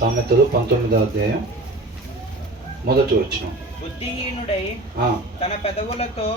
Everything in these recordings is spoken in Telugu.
సామెతలు 19వ అధ్యాయం మొదటి వచనం. బుద్ధిహీనుడై తన పెదవులతో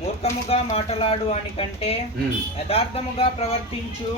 మూర్ఖముగా మాటలాడు అని కంటే యథార్థముగా ప్రవర్తించు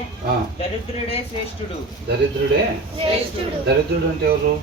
దరిద్రుడే శ్రేష్ఠుడు. దరిద్రుడే శ్రేష్ఠుడు. దరిద్రుడు అంటే ఎవరు?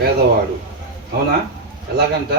పేదవాడు. అవునా? ఎలాగంట?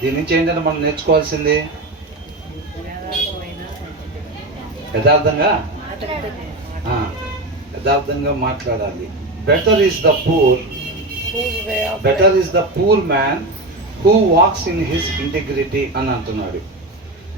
దీని నుంచి ఏంటంటే మనం నేర్చుకోవాల్సింది యథార్థంగా మాట్లాడాలి. Better is the poor man who wax in his integrity అని అంటున్నాడు,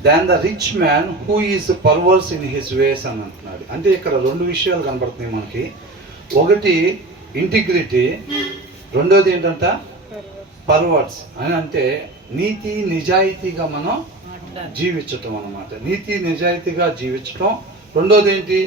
దాన్ the rich man who is perverse in his ways అని అంటున్నాడు. అంటే ఇక్కడ రెండు విషయాలు కనబడుతున్నాయి మనకి. ఒకటి ఇంటిగ్రిటీ, రెండోది ఏంటంట పర్వర్స్ అని. అంటే నీతి నిజాయితీగా మనం జీవించటం అన్నమాట. నీతి నిజాయితీగా జీవించటం. రెండోది ఏంటి?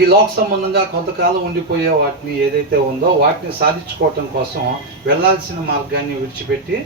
ఈ లోక సంబంధంగా కొంతకాలం ఉండిపోయే వాటిని ఏదైతే ఉందో వాటిని సాధించుకోవటం కోసం వెళ్ళాల్సిన మార్గాన్ని విడిచిపెట్టి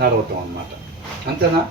నడవటం అన్నమాట. అంతేనా?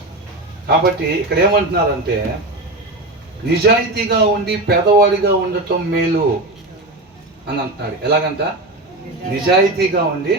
కాబట్టి ఇక్కడ ఏమంటున్నారంటే నిజాయితీగా ఉండి పేదవాడిగా ఉండటం మేలు అని అంటున్నాడు. ఎలాగంట? నిజాయితీగా ఉండి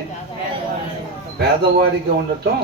పేదవాడిగా ఉండటం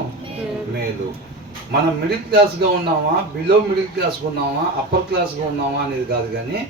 మేలు. మనం మిడిల్ క్లాస్గా ఉన్నామా, బిలో మిడిల్ క్లాస్గా ఉన్నామా, అప్పర్ క్లాస్గా ఉన్నామా అనేది కాదు, కానీ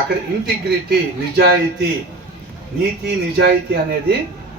అక్కడ ఇంటిగ్రిటీ, నిజాయితీ, నీతి నిజాయితీ అనేది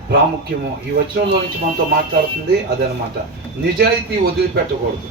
ప్రాముఖ్యము. ఈ వచనంలో నుంచి మనతో మాట్లాడుతుంది అదనమాట. నిజాయితీ వదిలిపెట్టకూడదు.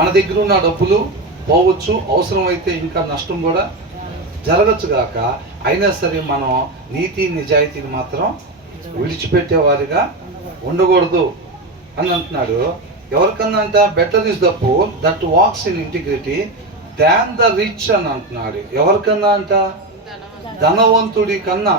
మన దగ్గర ఉన్న డబ్బులు పోవచ్చు, అవసరమైతే ఇంకా నష్టం కూడా జరగచ్చు గాక, అయినా సరే మనం నీతి నిజాయితీని మాత్రం విడిచిపెట్టేవారిగా ఉండకూడదు అని అంటున్నాడు. ఎవరికన్నా అంట better is the poor that walks in integrity than the rich అని అంటున్నాడు. ఎవరికన్నా అంట ధనవంతుడి కన్నా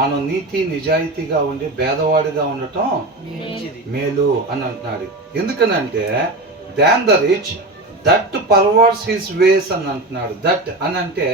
మనం నీతి నిజాయితీగా ఉండి పేదవాడిగా ఉండటం మేలు అని అంటున్నాడు. ఎందుకనంటే దాన్ the rich that perverse his ways అని అంటున్నాడు. దట్ అని అంటే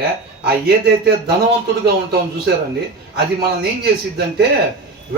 ఆ ఏదైతే ధనవంతుడిగా ఉంటాం చూసారండి, అది మనల్ని ఏం చేసిద్దంటే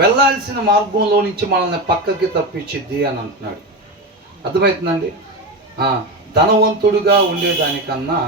వెళ్ళాల్సిన మార్గంలో నుంచి మనల్ని పక్కకి తప్పించిద్ది అని అంటున్నాడు. అర్థమవుతుందండి? ధనవంతుడుగా ఉండేదానికన్నా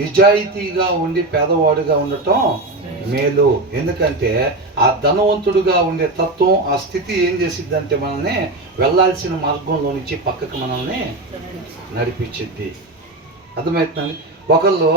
నిజాయితీగా ఉండి పేదవాడుగా ఉండటం మేలు. ఎందుకంటే ఆ ధనవంతుడుగా ఉండే తత్వం, ఆ స్థితి ఏం చేసిద్దంటే మనల్ని వెళ్ళాల్సిన మార్గంలో నుంచి పక్కకి మనల్ని నడిపించిద్ది. అర్థమవుతుందండి? ఒకళ్ళు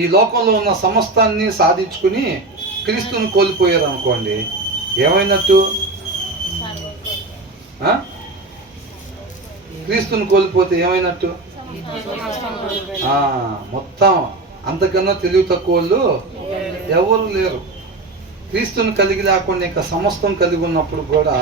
ఈ లోకంలో ఉన్న సమస్తాన్ని సాధించుకుని క్రీస్తుని కోల్పోయారు అనుకోండి, ఏమైనట్టు? క్రీస్తుని కోల్పోతే ఏమైనట్టు? మొత్తం అంతకన్నా తెలివి తక్కువ వాళ్ళు ఎవరు లేరు. క్రీస్తుని కలిగి లేకుండా ఇంకా సమస్తం కలిగి ఉన్నప్పుడు కూడా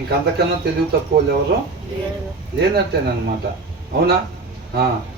ఇంక అంతకన్నా తెలివి తక్కువ వాళ్ళు ఎవరు లేనట్టేనమాట. అవునా?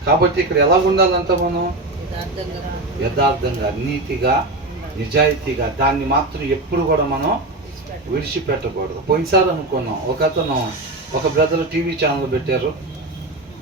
కాబట్టి ఇక్కడ ఎలా ఉండాలంట? మనం యథార్థంగా, నీతిగా, నిజాయితీగా, దాన్ని మాత్రం ఎప్పుడు కూడా మనం విడిచిపెట్టకూడదు. పోయినసారి అనుకున్నాం, ఒక బ్రదర్ టీవీ ఛానల్ పెట్టారు.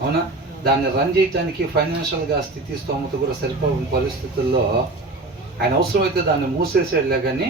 అవునా? దాన్ని రన్ చేయడానికి ఫైనాన్షియల్గా స్థితి స్తోమత కూడా సరిపోని పరిస్థితుల్లో ఆయన అవసరమైతే దాన్ని మూసేసేయలే, కానీ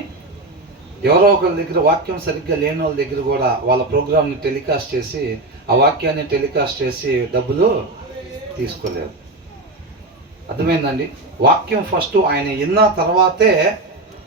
ఎవరో ఒకరి దగ్గర వాక్యం సరిగ్గా లేని వాళ్ళ దగ్గర కూడా వాళ్ళ ప్రోగ్రామ్ని టెలికాస్ట్ చేసి ఆ వాక్యాన్ని టెలికాస్ట్ చేసి డబ్బులు తీసుకోలేదు. అర్థమైందండి? వాక్యం ఫస్ట్ ఆయన విన్న తర్వాతే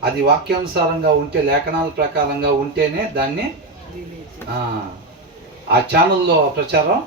అది వాక్యానుసారంగా ఉంటే, లేఖనాల ప్రకారంగా ఉంటేనే దాన్ని ఆ ఛానల్లో ప్రచారం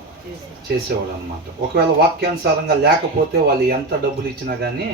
చేసేవాడు అనమాట. ఒకవేళ వాక్యానుసారంగా లేకపోతే వాళ్ళు ఎంత డబ్బులు ఇచ్చినా కానీ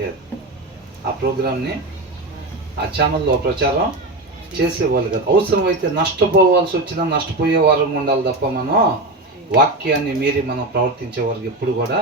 లేదు, ఆ ప్రోగ్రామ్ని ఆ ఛానల్లో ప్రచారం చేసేవాళ్ళు కాదు. అవసరమైతే నష్టపోవాల్సి వచ్చినా నష్టపోయే వారం ఉండాలి తప్ప మనం వాక్యాన్ని మీరి మనం ప్రవర్తించే వారికి ఎప్పుడు కూడా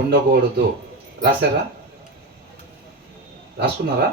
ఉండకూడదు. రాశారా? రాసుకున్నారా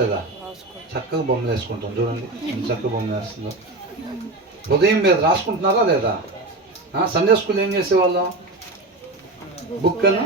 లేదా? చక్కగా బొమ్మలు వేసుకుంటాం చూడండి, చక్కగా బొమ్మలు వేస్తుందో. హృదయం మీద రాసుకుంటున్నారా లేదా? సండే స్కూల్ ఏం చేసేవాళ్ళం? బుక్కను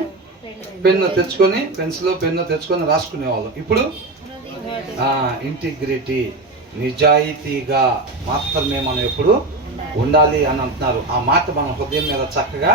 పెన్ను తెచ్చుకొని, పెన్సిల్ పెన్ను తెచ్చుకొని రాసుకునేవాళ్ళం. ఇప్పుడు ఇంటిగ్రిటీ, నిజాయితీగా మాత్రమే మనం ఎప్పుడు ఉండాలి అని అంటున్నారు. ఆ మాట మనం హృదయం మీద చక్కగా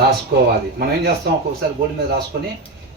రాసుకోవాలి. మనం ఏం చేస్తాం? ఒక్కొక్కసారి బోర్డు మీద రాసుకొని,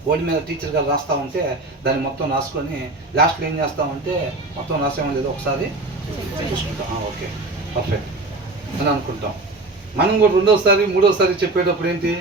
బోర్డు మీద టీచర్ గారు రాస్తా ఉంటే దాన్ని మొత్తం రాసుకొని లాస్ట్లో ఏం చేస్తామంటే మొత్తం రాసామో లేదో ఒకసారి చూసుకుంటాం. ఓకే, పర్ఫెక్ట్ అని అనుకుంటాం. మనం కూడా రెండోసారి మూడోసారి చెప్పేటప్పుడు ఏంటి?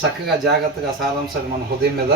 చక్కగా జాగ్రత్తగా సారాంశాన్ని మన హృదయం మీద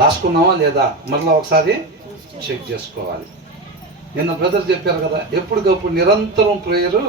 రాసుకున్నామా లేదా మరలా ఒకసారి చెక్ చేసుకోవాలి. నిన్న బ్రదర్ చెప్పారు కదా, ఎప్పటికప్పుడు నిరంతరం ప్రేయరు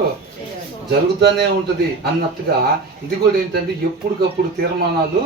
జరుగుతూనే ఉంటుంది అన్నట్టుగా ఇది కూడా ఏంటంటే ఎప్పటికప్పుడు తీర్మానాలు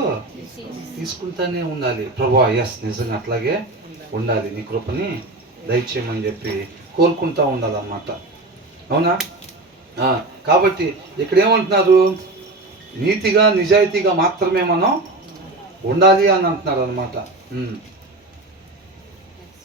తీసుకుంటూనే ఉండాలి. ప్రభా ఎస్ నిజంగా అట్లాగే ఉండాలి, నీ కృపని దయచేయమని చెప్పి కోరుకుంటూ ఉండాలన్నమాట. అవునా? కాబట్టి ఇక్కడ ఏమంటున్నారు, నీతిగా నిజాయితీగా మాత్రమే మనం ఉండాలి అని అంటున్నారు అనమాట.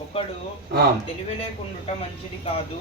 ఒకడు తెలివి లేకుండా మంచిది కాదు,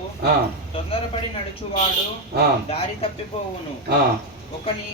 తొందరపడి నడుచువాడు దారి తప్పిపోవును. ఒకని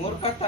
మూర్ఖత.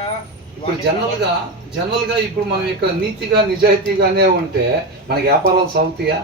ఇప్పుడు జనరల్ గా ఇప్పుడు మనం ఇక్కడ నీతిగా నిజాయితీగానే ఉంటే మనకి వ్యాపారాలు సాగుతాయా?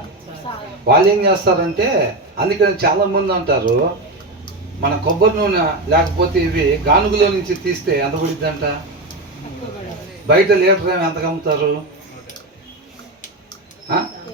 వాళ్ళు ఏం చేస్తారంటే, అందుకని చాలా మంది అంటారు మన కొబ్బరి నూనె లేకపోతే ఇవి గానుగులో నుంచి తీస్తే ఎంత పడిద్దంట, బయట లీటర్ ఏమి ఎంతకు అమ్ముతారు?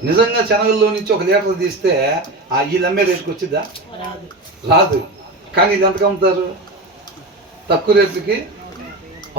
నిజంగా శనగల్లో నుంచి 1 లీటర్ తీస్తే వీళ్ళు అమ్మే రేటుకి వచ్చిద్దా? రాదు. కానీ ఇది ఎంతకు అమ్ముతారు? తక్కువ రేట్లకి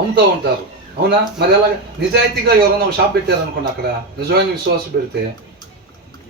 అమ్ముతూ ఉంటారు. అవునా? మరి ఎలాగ నిజాయితీగా ఎవరైనా ఒక షాప్ పెట్టారనుకోండి, అక్కడ నిజమైన విశ్వాసం పెడితే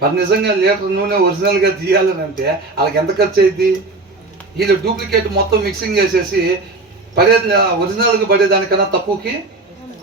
మరి నిజంగా లీటర్ నూనె ఒరిజినల్గా తీయాలని అంటే వాళ్ళకి ఎంత ఖర్చు అయింది? వీళ్ళు డూప్లికేట్ మొత్తం మిక్సింగ్ చేసేసి ఒరిజినల్గా పడేదానికన్నా తక్కువకి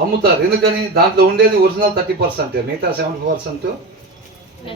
అమ్ముతారు. ఎందుకని? దాంట్లో ఉండేది ఒరిజినల్ 30%, మిగతా 70%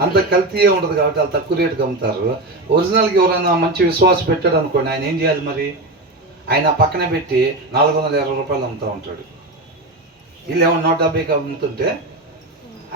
అంత కల్తీయే ఉండదు కాబట్టి వాళ్ళు తక్కువ రేటుకి అమ్ముతారు. ఒరిజినల్కి ఎవరైనా మంచి విశ్వాసం పెట్టాడు అనుకోండి, ఆయన ఏం చేయాలి మరి? ఆయన పక్కనే పెట్టి 420 రూపాయలు అమ్ముతూ ఉంటాడు. వీళ్ళు ఏమో 170కి అమ్ముతుంటే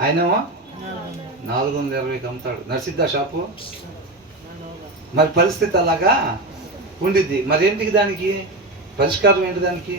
ఆయనేమో 420కి అమ్ముతాడు. నడిసిద్దా షాపు? మరి పరిస్థితి అలాగా ఉండిద్ది. మరి ఏంటికి దానికి పరిష్కారం ఏంటి దానికి?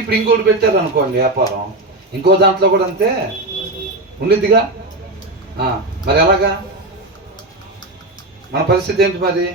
ఇప్పుడు ఇంకోటి పెట్టారు అనుకోండి వ్యాపారం, ఇంకో దాంట్లో కూడా అంతే ఉండిద్దిగా. మరి ఎలాగా? మన పరిస్థితి ఏంటి మరి?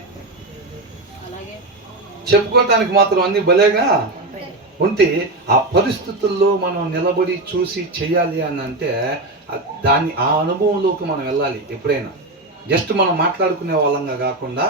చెప్పుకోవటానికి మాత్రం అన్ని భలేగా ఉంటే ఆ పరిస్థితుల్లో మనం నిలబడి చూసి చేయాలి అని అంటే ఆ అనుభవంలోకి మనం వెళ్ళాలి. ఎప్పుడైనా జస్ట్ మనం మాట్లాడుకునే వాళ్ళంగా కాకుండా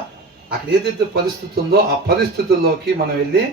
అక్కడ ఏదైతే పరిస్థితి ఉందో ఆ పరిస్థితుల్లోకి మనం వెళ్ళి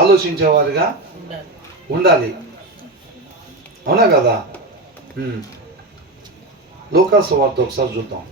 ఆలోచించేవారుగా ఉండాలి. అవునా కదా? లూకాసు వార్త ఒకసారి చూద్దాం.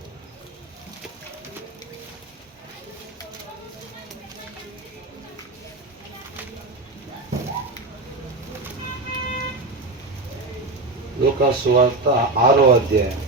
లూకాసు వార్త 6వ అధ్యాయం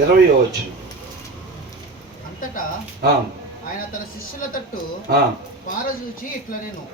20వ వచనం. అంతటా ఆయన తన శిష్యుల తట్టు పారజూచి ఇట్లా నేను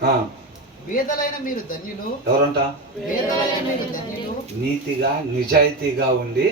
వేదలైన మీరు ధన్యులు. ఎవరంట? వేదలైన మీరు ధన్యులు. నీతిగా నిజాయితీగా ఉండి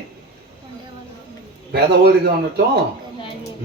పేదవాడిగా ఉండటం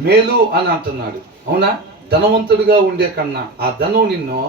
మేలు అని అంటున్నాడు. అవునా? ధనవంతుడిగా ఉండే కన్నా ఆ ధనం నిన్ను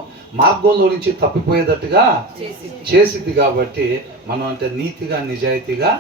మార్గంలో నుంచి తప్పిపోయేటట్టుగా చేసిద్ది. కాబట్టి మనం అంటే నీతిగా నిజాయితీగా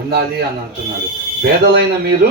ఉండాలి అని అంటున్నాడు. పేదలైన మీరు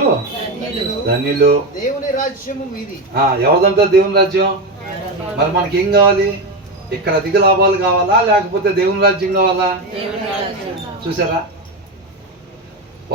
ధన్యులు, దేవుని రాజ్యము మీది. ఎవరిదంటే దేవుని రాజ్యం. మరి మనకి ఏం కావాలి? ఇక్కడ అధిక లాభాలు కావాలా లేకపోతే దేవుని రాజ్యం కావాలా? చూసారా?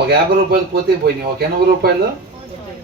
ఒక 50 రూపాయలు పోతే పోయినాయి, ఒక 80 రూపాయలు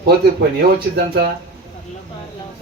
పోతే పోయినాయి. ఏమొచ్చిద్దంట?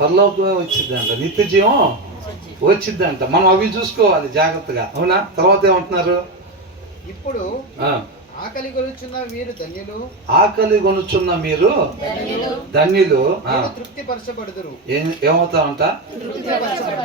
పరలోకమే వచ్చిద్దంట, నిత్య జీవం వచ్చిద్దంట. మనం అవి చూసుకోవాలి జాగ్రత్తగా. అవునా? తర్వాత ఏమంటున్నారు? ఇప్పుడు ఆకలి కొనుచున్న మీరు ధన్యులు. ఆకలి కొనుచున్న మీరు ధన్యులు. తృప్తిపరచబడుదురు. ఏమవుతామంట?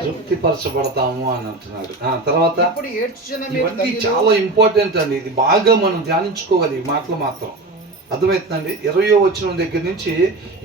తృప్తిపరచబడతాము అని అంటున్నాడు. తర్వాత ఇవన్నీ చాలా ఇంపార్టెంట్ అండి. ఇది బాగా మనం ధ్యానించుకోవాలి. ఈ మాటలు మాత్రం అర్థమవుతుందండి. 20వ వచనం దగ్గర నుంచి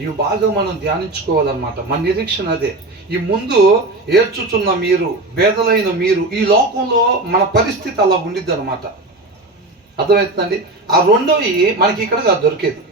ఇవి బాగా మనం ధ్యానించుకోవాలన్నమాట. మన నిరీక్షణ అదే. ఈ ముందు ఏడ్చుచున్న మీరు, పేదలైన మీరు, ఈ లోకంలో మన పరిస్థితి అలా ఉండిద్ది అనమాట. అర్థమవుతుందండి. ఆ రెండోవి మనకి ఇక్కడ కాదు దొరికేది.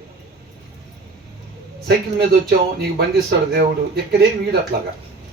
సైకిల్ మీద వచ్చాము, నీకు బండి ఇస్తాడు దేవుడు. ఇక్కడేం వీడు అట్లాగా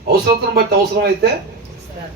అవసరతను బట్టి అవసరం అయితే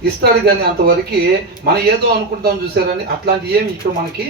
ఇస్తాడు. కానీ అంతవరకు మనం ఏదో అనుకుంటాం చూసారని అట్లాంటి ఏమి ఇక్కడ మనకి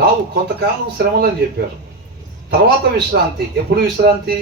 రావు. కొంతకాలం శ్రమలు అని చెప్పారు. తర్వాత విశ్రాంతి. ఎప్పుడు విశ్రాంతి?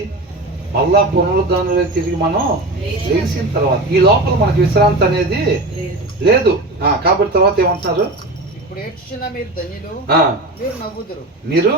మళ్ళా పునరుద్ధానంలో తిరిగి మనం లేచిన తర్వాత. ఈ లోపల మనకి విశ్రాంతి అనేది లేదు. కాబట్టి తర్వాత ఏమంటున్నారు? మీరు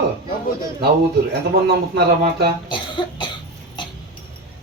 నవ్వుదురు. ఎంతమంది నమ్ముతున్నారు అన్నమాట?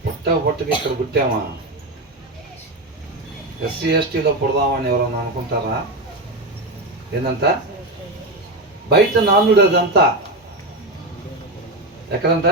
పుట్టకి ఇక్కడ పుట్టామా? ఎస్సీ ఎస్టీలో పుడదామని ఎవరన్నా అనుకుంటారా? ఏందంట? బయట నానుడు అదంతా. ఎక్కడంట?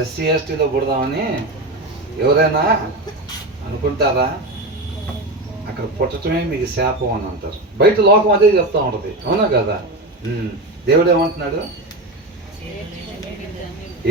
ఎస్సీ ఎస్టీలో పుడదామని ఎవరైనా అనుకుంటారా? అక్కడ పుట్టడమే మీకు శాపం అని అంటారు. బయట లోకం అదే చెప్తా ఉంటుంది, అవునా కదా? దేవుడు ఏమంటున్నాడు?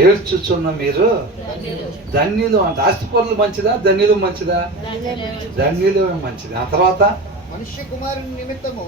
ఏడ్చుచున్న మీరు ధన్యులు అంట. ఆస్తిపరులు మంచిదా, ధన్యులు మంచిదా? ధన్యులు మంచిది. ఆ తర్వాత మనుష్య కుమారుని నిమిత్తము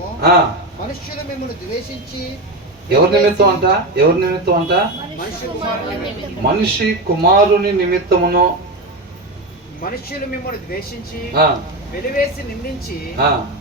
మనుష్యులు మిమ్మల్ని ద్వేషించి. ఎవరి నిమిత్తం అంట? ఎవరి నిమిత్తం అంట? మనుష్య కుమారుని నిమిత్తము. మనిషి కుమారుని నిమిత్తమును మనుష్యులు మిమ్మల్ని ద్వేషించి వెలివేసి నిందించి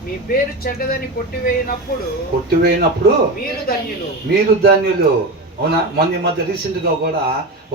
మీ పేరు చెడ్డదని కొట్టివేయినప్పుడు మీరు ధన్యులు. మీరు ధన్యులు. అవునా? మొన్న మధ్య రీసెంట్ గా కూడా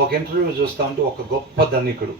ఒక ఇంటర్వ్యూ చూస్తా ఉంటే ఒక గొప్ప ధనికుడు,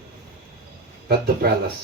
పెద్ద ప్యాలెస్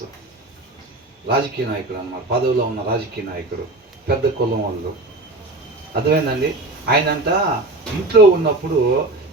రాజకీయ నాయకుడు అన్నమాట, పదవిలో ఉన్న రాజకీయ నాయకుడు, పెద్ద కులం వాళ్ళు. అర్థమైందండి? ఆయనంట ఇంట్లో ఉన్నప్పుడు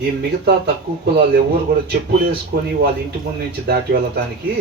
ఈ మిగతా తక్కువ కులాలు ఎవరు కూడా చెప్పులు వేసుకొని వాళ్ళ ఇంటి ముందు నుంచి దాటి వెళ్ళటానికి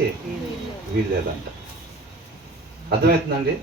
వీల్లేదంట. అర్థమవుతుందండి?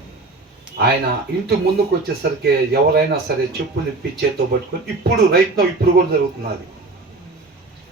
ఆయన ఇంటి ముందుకు వచ్చేసరికి ఎవరైనా సరే చెప్పులు ఇప్పి చేత్తో పట్టుకొని, ఇప్పుడు ఇప్పుడు కూడా జరుగుతున్నది.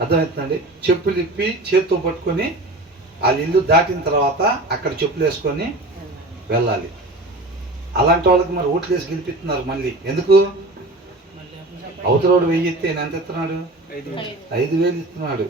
అర్థమవుతుందండి? చెప్పులు ఇప్పి చేత్తో పట్టుకొని వాళ్ళ ఇల్లు దాటిన తర్వాత అక్కడ చెప్పులు వేసుకొని వెళ్ళాలి. అలాంటి వాళ్ళకి మరి ఓట్లు వేసి గెలిపిస్తున్నారు మళ్ళీ. ఎందుకు? అవతలోడు 1000 ఇస్తే ఎంత ఇస్తున్నాడు? 5000 ఇస్తున్నాడు.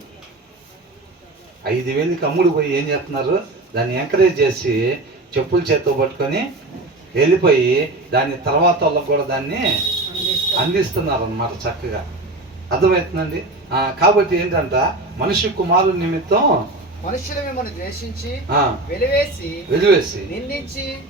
5000కి అమ్ముడు పోయి ఏం చేస్తున్నారు? దాన్ని ఎంకరేజ్ చేసి చెప్పులు చేత్తో పట్టుకొని వెళ్ళిపోయి దాని తర్వాత వాళ్ళకి కూడా దాన్ని అందిస్తున్నారు అన్నమాట చక్కగా. అర్థమవుతుందండి? కాబట్టి ఏంటంట, మనిషి కుమారుని నిమిత్తం మనుషులు మిమ్మల్ని ద్వేషించి వెలివేసి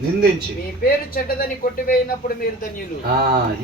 నిందించి మీ పేరు చెడ్డదని కొట్టివేయినప్పుడు మీరు ధన్యులు.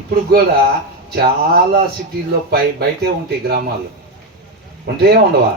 ఇప్పుడు కూడా చాలా సిటీల్లో బయటే ఉంటాయి గ్రామాలు. ఉంటే ఉండవా?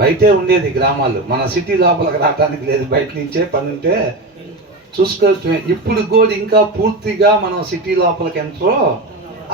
బయటే ఉండేది గ్రామాలు. మన సిటీ లోపలికి రావడానికి లేదు, బయట నుంచే పని ఉంటే చూసుకోవచ్చు. ఇప్పుడు కూడా ఇంకా పూర్తిగా మనం సిటీ లోపలికి ఎంట్రో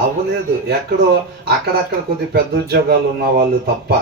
అవ్వలేదు. ఎక్కడో అక్కడక్కడ కొద్ది పెద్ద ఉద్యోగాలు ఉన్న వాళ్ళు తప్ప.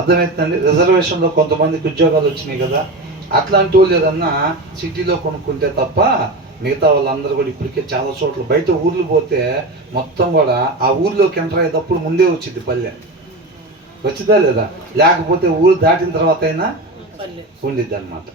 అర్థమవుతుందండి? రిజర్వేషన్లో కొంతమందికి ఉద్యోగాలు వచ్చినాయి కదా, అట్లాంటి వాళ్ళు ఏదన్నా సిటీలో కొనుక్కుంటే తప్ప మిగతా వాళ్ళందరూ కూడా ఇప్పటికే చాలా చోట్ల బయట ఊర్లు పోతే మొత్తం కూడా ఆ ఊర్లోకి ఎంటర్ అయ్యేటప్పుడు ముందే వచ్చింది పల్లె. వచ్చిందా లేదా? లేకపోతే ఊరు దాటిన తర్వాత అయినా ఉండిద్ది అనమాట.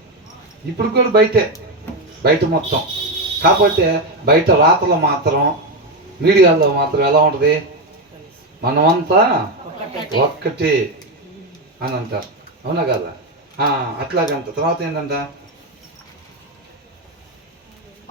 ఇప్పుడు కూడా బయట మొత్తం. కాకపోతే బయట రాతలు మాత్రం మీడియాలో మాత్రం ఎలా ఉంటుంది? మనమంతా ఒక్కటి అని అంటారు, అవునా కదా? అట్లాగంట. తర్వాత ఏంటంట?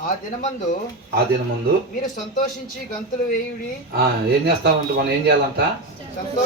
ఆ దినమందు మీరు సంతోషించి గంతులు వేయుడి. ఏం చేస్తామంట? మనం ఏం చేయాలంట?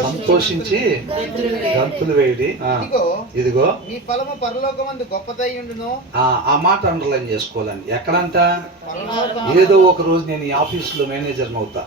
సంతోషించి గంతులు వేయుడి. ఇదిగో మీ ఫలము పరలోకమందు గొప్పదయ్యుండును. ఆ మాట అండర్లైన్ చేసుకోవాలండి. ఎక్కడంట? ఏదో ఒక రోజు నేను ఈ ఆఫీసులో మేనేజర్ని అవుతా.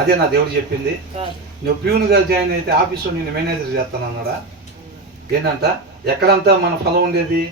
అదే నా దేవుడు చెప్పింది. నువ్వు ప్యూన్గా జాయిన్ అయితే ఆఫీసులో నేను మేనేజర్ చేస్తాను అన్నాడా? ఏంటంట? ఎక్కడంతా మన ఫలం ఉండేది?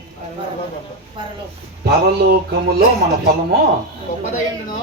పరలోకములో మన ఫలము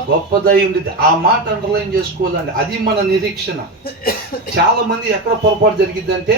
గొప్పదై ఉండేది. ఆ మాట అండర్లైన్ చేసుకోవాలండి. అది మన నిరీక్షణ. చాలా మంది ఎక్కడ పొరపాటు జరిగిద్దంటే,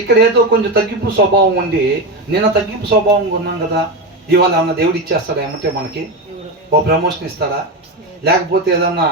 ఇక్కడ ఏదో కొంచెం తగ్గింపు స్వభావం ఉండి, నిన్న తగ్గింపు స్వభావంగా ఉన్నాం కదా, ఇవాళ అన్న దేవుడు ఇచ్చేస్తాడా ఏమంటే మనకి? ఓ ప్రమోషన్ ఇస్తాడా? లేకపోతే ఏదన్నా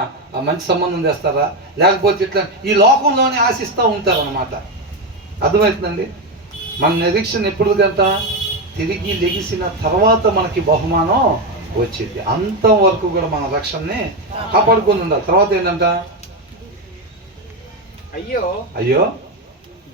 మంచి సంబంధం చేస్తారా? లేకపోతే ఇట్లా ఈ లోకంలోనే ఆశిస్తూ ఉంటారన్నమాట. అర్థమవుతుందండి? మన నిరీక్షణ ఎప్పుడు కంట? తిరిగి లెగిసిన తర్వాత మనకి బహుమానం వచ్చింది. అంతం వరకు కూడా మన రక్షణని కాపాడుకొని ఉండాలి. తర్వాత ఏంటంట? అయ్యో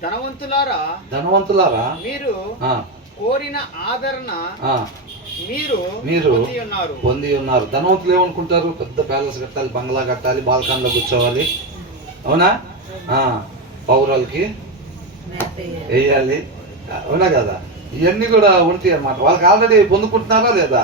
ధనవంతులారా మీరు కోరిన ఆదరణ మీరు పొంది ఉన్నారు. ధనవంతులు ఏమనుకుంటారు? పెద్ద ప్యాలెస్ కట్టాలి, బంగ్లా కట్టాలి, బాల్కన్లో కూర్చోవాలి, అవునా? పౌరాలకి వేయాలి, అవునా కదా? ఇవన్నీ కూడా ఉంటాయి అన్నమాట. వాళ్ళకి ఆల్రెడీ పొందుకుంటున్నారా లేదా?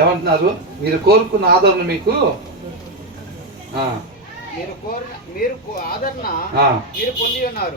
ఏమంటున్నారు? మీరు కోరుకున్న ఆదరణ మీకు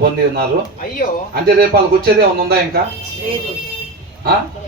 పొంది ఉన్నారు. అయ్యో అంటే రేపు వాళ్ళకి వచ్చేది ఏమన్నా ఉందా? ఇంకా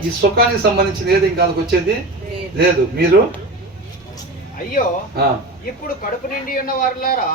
ఈ సుఖానికి సంబంధించిన ఏది ఇంకా వాళ్ళకి వచ్చేది లేదు. మీరు అయ్యో ఇప్పుడు కడుపు నిండి ఉన్న వారులారా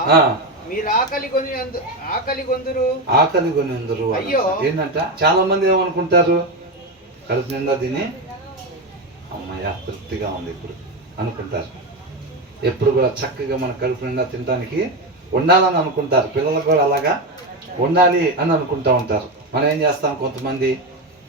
మీరు ఆకలి గొందురు. అయ్యో ఏంటంట? చాలా మంది ఏమనుకుంటారు? కడుపు నిండా తిని అమ్మయ్య తృప్తిగా ఉంది ఇప్పుడు అనుకుంటారు. ఎప్పుడు కూడా చక్కగా మన కడుపు నిండా తినడానికి ఉండాలని అనుకుంటారు. పిల్లలు కూడా అలాగా ఉండాలి అని అనుకుంటూ ఉంటారు. మనం ఏం చేస్తాం, కొంతమంది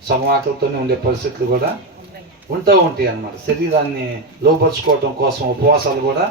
సగం ఆకలితోనే ఉండే పరిస్థితులు కూడా ఉంటూ ఉంటాయి అన్నమాట. శరీరాన్ని లోపరుచుకోవటం కోసం ఉపవాసాలు కూడా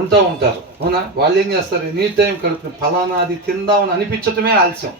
ఉంటూ ఉంటారు. అవునా? వాళ్ళు ఏం చేస్తారు, ఎనీ టైం కడుపుని ఫలానాది తిందామని అనిపించటమే ఆలస్యం.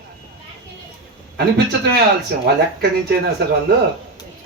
వాళ్ళు ఎక్కడి నుంచి అయినా సరే వాళ్ళు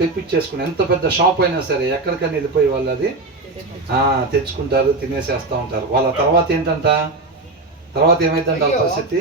తెప్పించేసుకుని, ఎంత పెద్ద షాప్ అయినా సరే ఎక్కడికైనా వెళ్ళిపోయి వాళ్ళు అది తెచ్చుకుంటారు, తినేసేస్తూ ఉంటారు. వాళ్ళ తర్వాత ఏంటంట, తర్వాత ఏమైందంట పరిస్థితి,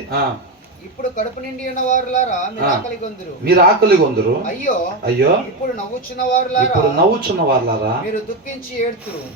ఇప్పుడు కడుపు నిండి ఉన్న వారులారా మీరు ఆకలి కొందరు, అయ్యో అయ్యో ఇప్పుడు నవ్వుచున్న వారులారా మీరు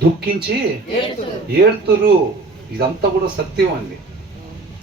దుఃఖించి ఏడ్తురు. ఇదంతా కూడా సత్యం అండి.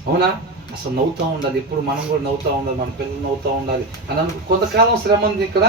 అవునా? అసలు నవ్వుతూ ఉండాలి, ఎప్పుడు మనం కూడా నవ్వుతూ ఉండాలి, మన పిల్లలు నవ్వుతూ ఉండాలి అని కొంతకాలం శ్రమ ఉంది. ఇక్కడ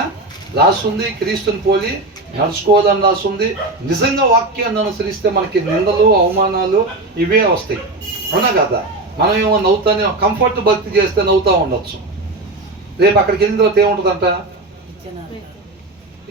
రాస్తుంది, క్రీస్తుని పోలి నడుచుకోవాలని రాస్తుంది. నిజంగా వాక్యాన్ని అనుసరిస్తే మనకి నిందలు, అవమానాలు ఇవే వస్తాయి. అవునా కదా? మనం ఏమో నవ్వుతానే కంఫర్ట్ భక్తి చేస్తే నవ్వుతూ ఉండొచ్చు. రేపు అక్కడికి వెళ్ళిన తర్వాత ఏముంటుందంట,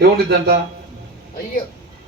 ఏముండిద్దంట, అయ్యో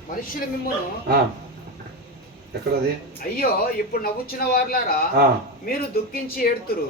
మనుషులు మిమ్మల్ని ఎక్కడది, అయ్యో ఇప్పుడు నవ్వుచున్న వారులారా మీరు దుఃఖించి ఏడుతురు.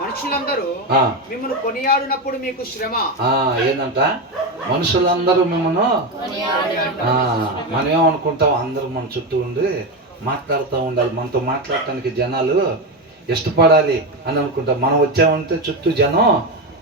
మనుషులందరూ మిమ్మల్ని కొనియాడినప్పుడు మీకు శ్రమ. ఏంటంట, మనుషులందరూ మిమ్మల్ని, మనం ఏమనుకుంటాం, అందరూ మన చుట్టూ ఉండి మాట్లాడుతూ ఉండాలి, మనతో మాట్లాడటానికి జనాలు ఇష్టపడాలి అని అనుకుంటాం. మనం వచ్చామంటే చుట్టూ జనం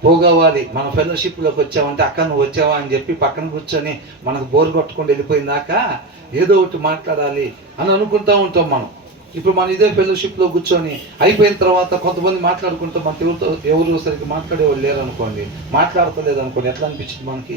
పోగవాలి. మన ఫెలోషిప్లోకి వచ్చామంటే అక్క నువ్వు వచ్చావా అని చెప్పి పక్కన కూర్చొని మనకు బోర్ కొట్టుకొని వెళ్ళిపోయిందాక ఏదో ఒకటి మాట్లాడాలి అని అనుకుంటూ ఉంటాం మనం. ఇప్పుడు మనం ఇదే ఫెలోషిప్లో కూర్చొని అయిపోయిన తర్వాత కొంతమంది మాట్లాడుకుంటాం, మనకి ఎవరు సరిగ్గా మాట్లాడేవాళ్ళు లేరు అనుకోండి, మాట్లాడతలేదు అనుకోండి, ఎట్లా అనిపించింది మనకి?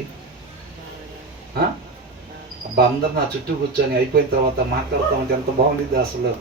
అబ్బా అందరు నా చుట్టూ కూర్చొని అయిపోయిన తర్వాత మాట్లాడుతామంటే ఎంత బాగుండిద్ది అసలు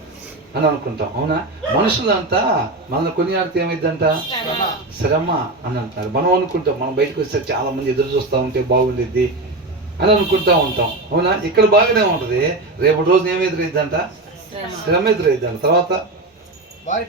అని అనుకుంటాం. అవునా? మనుషులంతా మనల్ని కొనియాడితే ఏమైందంట, శ్రమ అని అంటారు. మనం అనుకుంటాం, మనం బయటకు వస్తే చాలా మంది ఎదురు చూస్తూ ఉంటే బాగుండిద్ది అని అనుకుంటూ ఉంటాం. అవునా? ఇక్కడ బాగానే ఉంటుంది, రేపటి రోజున ఏమి ఎదురైద్దంట, శ్రమ ఎదురైద్దంట. తర్వాత వారి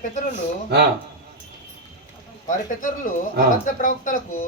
పితరులు అబద్ధ ప్రవక్తలకు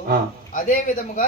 అదే విధముగా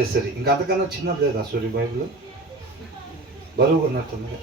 చేసిరి. ఇంకా అంతకన్నా చిన్నది లేదా సూర్య బైబిల్? బరువు ఉన్నట్టుంది.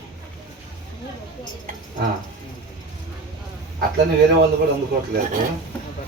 అట్లనే వేరే వాళ్ళు కూడా అందుకోవట్లేదు.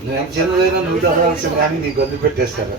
నువ్వు ఎంత చిన్నదైనా నువ్వు చదవాల్సింది కానీ నీకు గొంతు పెట్టేస్తారు.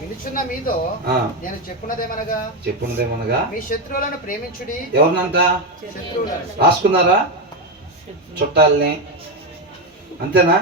వినుచున్న మీతో నేను చెప్పున్నదేమనగా మీ శత్రువులను ప్రేమించుడి. ఎవరినంట రాసుకున్నారా? చుట్టాలని, అంతేనా?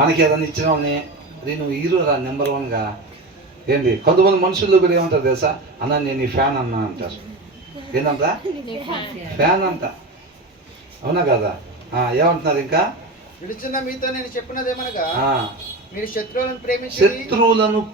మనకి ఏదైనా ఇచ్చిన వాళ్ళని, నువ్వు హీరో రా నెంబర్ 1గా ఏంటి. కొంతమంది మనుషుల్లో కూడా ఏమంటారు తెలుసా, అన్న నేను నీ ఫ్యాన్ అన్నా అంటారు. ఏంటంట, ఫ్యాన్ అంట. అవునా కదా? ఏమంటున్నారు ఇంకా, విడుచున్న మీతో నేను చెప్పినదేమనగా మీరు శత్రువులను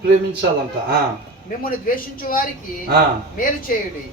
ప్రేమించాలంట. మిమ్మల్ని ద్వేషించు వారికి మేలు చేయండి.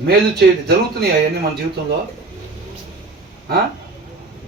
జరుగుతున్నాయి అవన్నీ మన జీవితంలో.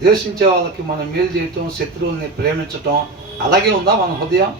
ద్వేషించే వాళ్ళకి మనం మేలు చేయటం, శత్రువుల్ని ప్రేమించటం అలాగే ఉందా మన హృదయం?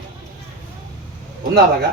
ఉందా అలాగా?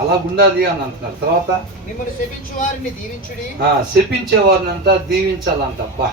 అలా ఉండాలి అని అంటున్నారు. తర్వాత మిమ్మల్ని శపించు వారిని దీవించుడి. శపించే వారిని అంతా దీవించాలంట. అబ్బా,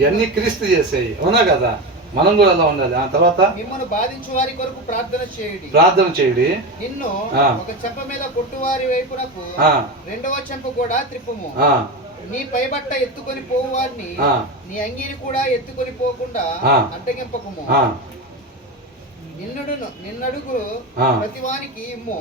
ఇవన్నీ క్రీస్తు చేసాయి. అవునా కదా? మనం కూడా అలా ఉండాలి. తర్వాత మిమ్మల్ని బాధించు వారి కొరకు ప్రార్థన చేయుడి. నిన్ను ఒక చెంప మీద కొట్టు వారి వైపునకు రెండవ చెంప కూడా త్రిప్పుము. నీ పైబట్ట ఎత్తుకొని పోవు వారిని నీ అంగీని కూడా ఎత్తుకొని పోకుండా అడ్డగింపకము. నిన్నడుగు ప్రతివానికి ఇమ్ము.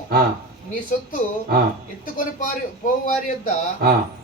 నీ సొత్తు ఎత్తుకొని పోవు వారి యొద్ద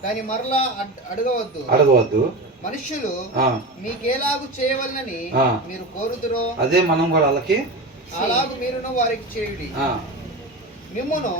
దాని మరలా అడగవద్దు. మనుష్యులు మీకేలాగు చేయవలనని మీరు కోరుదురో అదే మనం కూడా వాళ్ళకి అలాగు మీరును వారికి చేయుడి. మిమ్మును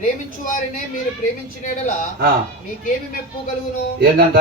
ప్రేమించు వారినే మీరు ప్రేమించిన యెడల మీకేమి మెప్పు కలుగును? ఏంటంట,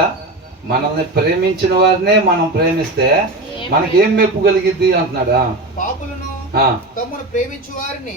మనల్ని ప్రేమించిన వారినే మనం ప్రేమిస్తే మనకేం మెప్పు కలిగిద్ది అంటున్నాడు. పాపులను తమ్మును ప్రేమించు వారిని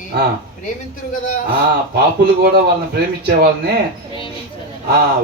ప్రేమింతురు కదా. పాపులు కూడా వాళ్ళని ప్రేమించే వాళ్ళని,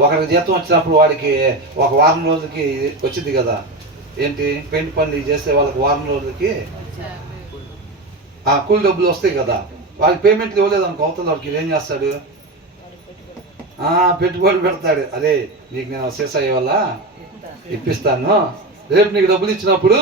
ఒకరికి జీతం వచ్చినప్పుడు వాడికి ఒక వారం రోజులకి వచ్చింది కదా, ఏంటి పెయింట్ పనులు చేస్తే వాళ్ళకి వారం రోజులకి కూలి డబ్బులు వస్తాయి కదా. వాళ్ళకి పేమెంట్లు ఇవ్వలేదు అనుకో, అవతల వాడికి ఏం చేస్తాడు, పెట్టుబడి పెడతాడు. అరే నీకు నేను సీసా ఇవ్వాలా, ఇప్పిస్తాను, రేపు నీకు డబ్బులు ఇచ్చినప్పుడు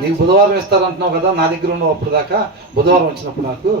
నీకు బుధవారం ఇస్తారంటున్నావు కదా, నా దగ్గర ఉండవు అప్పుడు దాకా, బుధవారం వచ్చినప్పుడు నాకు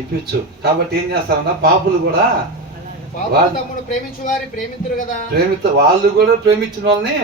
ఇప్పించు. కాబట్టి ఏం చేస్తారన్నా, పాపులు కూడా తమ్ముడు ప్రేమించు వారి ప్రేమితురు కదా, వాళ్ళు కూడా ప్రేమించిన వాళ్ళని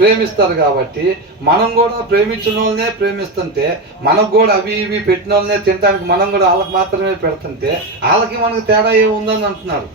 ప్రేమిస్తారు. కాబట్టి మనం కూడా ప్రేమించిన వాళ్ళనే ప్రేమిస్తుంటే, మనకు కూడా అవి ఇవి పెట్టిన వాళ్ళనే తినడానికి మనం కూడా వాళ్ళకి మాత్రమే పెడుతుంటే వాళ్ళకి మనకు తేడా ఏముందని అంటున్నారు.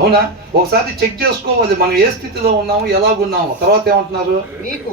అవునా? ఒకసారి చెక్ చేసుకోవాలి మనం ఏ స్థితిలో ఉన్నాము, ఎలాగున్నాము. తర్వాత ఏమంటున్నారు, మీకు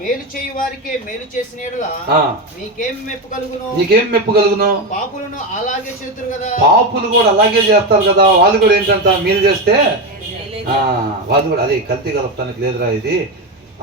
మేలు చేయు వారికే మేలు చేసిన యెడల మీకేం మెప్పు కలుగును, నీకేం మెప్పు కలుగును. పాపులను అలాగే చేతురు కదా, పాపులు కూడా అలాగే చేస్తారు కదా. వాళ్ళు కూడా ఏంటంట, మేలు చేస్తే వాళ్ళు కూడా అదే కల్తీ కలపడానికి లేదురా, ఇది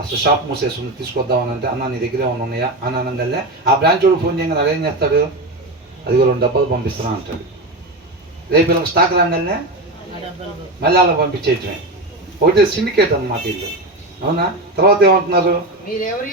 అసలు షాప్ మూసేసి తీసుకొద్దామని అంటే, అన్న నీ దగ్గర ఏమైనా ఉన్నాయా అని అనగానే ఆ బ్రాంచ్ వాడు ఫోన్ చేయగానే అదేం చేస్తాడు, అది 2 డబ్బాలు పంపిస్తున్నా అంటాడు. రేపు వీళ్ళకి స్టాక్ రాగానే మళ్ళీ అలా పంపించేయటమే. ఒకటి సిండికేట్ అన్నమాట ఇల్లు. అవునా? తర్వాత ఏమంటున్నారు, మీరెవరి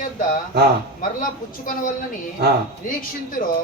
యొద్ద మరలా పుచ్చుకొనవలనని నిరీక్షింతురో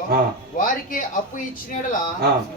వారికే అప్పు ఇచ్చిన యెడల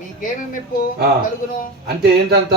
మీకేమి మెప్పు కలుగును. అంటే ఏంటంట,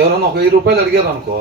ఎవరన్నా ఒక 1000 రూపాయలు అడిగారు అనుకో,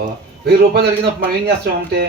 1000 రూపాయలు అడిగినప్పుడు మనం ఏం చేస్తామంటే,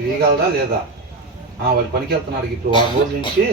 ఇవ్వగలరా లేదా, వాడు పనికి వెళ్తున్నాడు, ఇప్పుడు 6 రోజుల నుంచి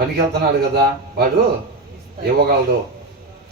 పనికి వెళ్తున్నాడు కదా, వాడు ఇవ్వగలడు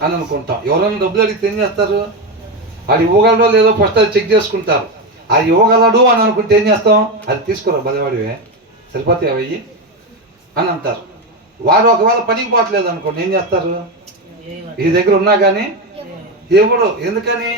అని అనుకుంటాం. ఎవరైనా డబ్బులు అడిగితే ఏం చేస్తారు, వాడు ఇవ్వగలడో లేదో ఫస్ట్ అది చెక్ చేసుకుంటారు. అది ఇవ్వగలడు అని అనుకుంటే ఏం చేస్తాం, అది తీసుకురా బలివాడివే సరిపోతాయి అవి అని అంటారు. వాడు ఒకవేళ పనికి పోవట్లేదు అనుకోండి, ఏం చేస్తారు, ఈ దగ్గర ఉన్నా కానీ ఇవ్వడు. ఎందుకని,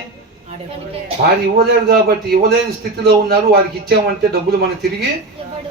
వాడు ఇవ్వలేడు కాబట్టి, ఇవ్వలేని స్థితిలో ఉన్నారు. వాడికి ఇచ్చామంటే డబ్బులు మనకి తిరిగి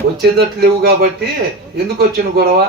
వచ్చేటట్లు లేవు కాబట్టి ఎందుకు వచ్చిన గొడవ,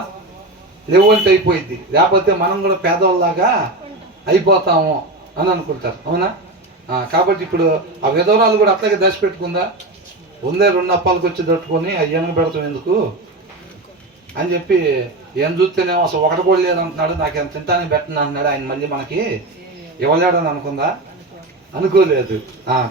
లేవు అంటే అయిపోయింది. లేకపోతే మనం కూడా పేదవాళ్ళలాగా అయిపోతాము అని అనుకుంటారు. అవునా? కాబట్టి ఇప్పుడు ఆ విధవరాలు కూడా అట్లాగే దాచిపెట్టుకుందా, ఉందే 2 అప్పాలకు వచ్చి తట్టుకొని అయ్యను పెడతాం ఎందుకు అని చెప్పి, ఏం చూస్తేనేమో అసలు ఒకటి కూడా లేదంటున్నాడు, నాకు ఎంత తింటానికి పెట్టను అంటున్నాడు, ఆయన మళ్ళీ మనకి ఇవ్వలేడని అనుకుందా, అనుకోలేదు.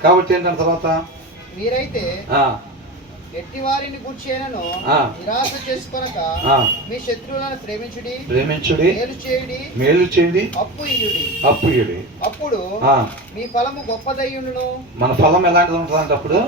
కాబట్టి ఏంటంటే తర్వాత మీరైతే ఎట్టి వారిని గుర్చేనను నిరాశ చేసుకొనక మీ శత్రువులను ప్రేమించుడి, మేలు చేయుడి, అప్పు ఇయ్యుడి. అప్పుడు మీ ఫలము గొప్పదయ్యుండును. మన ఫలం ఎలాంటిది ఉంటుందంట, అప్పుడు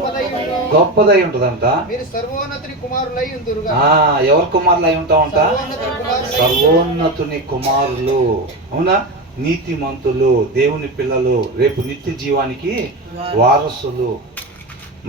గొప్పదై ఉంటుందంట. మీరు సర్వోన్నతుని కుమారులై ఉందురుగా. ఎవరు కుమారులు అయి ఉంటామంట, సర్వోన్నతుని కుమారులు. అవునా? నీతిమంతులు, దేవుని పిల్లలు, రేపు నిత్య జీవానికి వారసులు.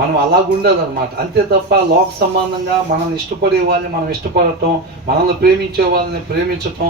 మనం అలాగుండదన్నమాట. అంతే తప్ప లోక సంబంధంగా మనల్ని ఇష్టపడే వాళ్ళని మనం ఇష్టపడటం, మనల్ని ప్రేమించే వాళ్ళని ప్రేమించటం.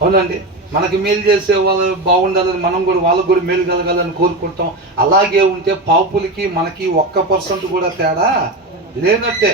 అవునండి? మనకి మేలు చేసే వాళ్ళు బాగుండాలని మనం కూడా వాళ్ళకు కూడా మేలు కలగాలని కోరుకుంటాం. అలాగే ఉంటే పాపులకి మనకి 1% కూడా తేడా లేనట్టే.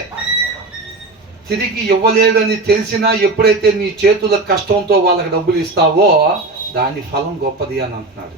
తిరిగి ఇవ్వలేడని తెలిసినా ఎప్పుడైతే నీ చేతుల కష్టంతో వాళ్ళకి డబ్బులు ఇస్తావో దాని ఫలం గొప్పది అని అంటున్నాడు.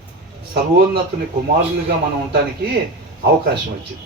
సర్వోన్నతుని కుమారులుగా మనం ఉండటానికి అవకాశం వచ్చింది.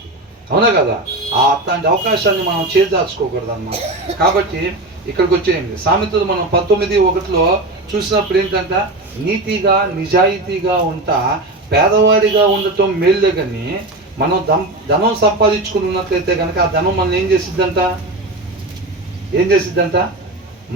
అవునా కదా? అట్లాంటి అవకాశాన్ని మనం చేజార్చుకోకూడదు అన్నమాట. కాబట్టి ఇక్కడికి వచ్చేయండి. సామెతలు మనం 19:1 చూసినప్పుడు ఏంటంట, నీతిగా నిజాయితీగా ఉంటా పేదవాడిగా ఉండటం మేలులే. కానీ మనం ధనం సంపాదించుకుని ఉన్నట్లయితే కనుక ఆ ధనం మనం ఏం చేసిద్దంట,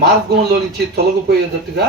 మార్గంలో నుంచి తొలగిపోయేటట్టుగా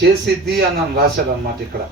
చేసిద్ది అని రాశాడు అన్నమాట. ఇక్కడ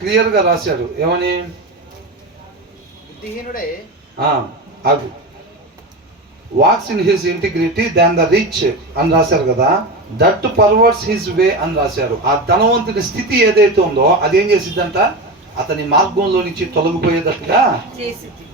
క్లియర్గా రాశాడు. ఏమని, బుద్ధిహీనుడే walks in his integrity than the rich అని రాశారు కదా, దట్ పర్వర్స్ హిస్ వే అని రాశారు. ఆ ధనవంతుడి స్థితి ఏదైతే ఉందో అదేం చేసిద్దంట, అతని మార్గంలో నుంచి తొలగిపోయేటట్టుగా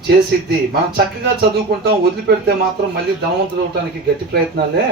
చేసిద్ది. మనం చక్కగా చదువుకుంటాం, వదిలిపెడితే మాత్రం మళ్ళీ ధనవంతుడు అవటానికి గట్టి ప్రయత్నాలే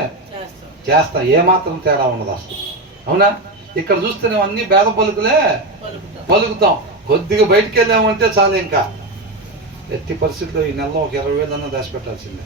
చేస్తాం. ఏమాత్రం తేడా ఉండదు అసలు. అవునా? ఇక్కడ చూస్తేనే అన్ని భేద పలుకులే పలుకుతాం. కొద్దిగా బయటికి వెళ్ళామంటే చాలు, ఇంకా ఎట్టి పరిస్థితుల్లో ఈ నెలలో ఒక 20,000 దాచిపెట్టాల్సిందే.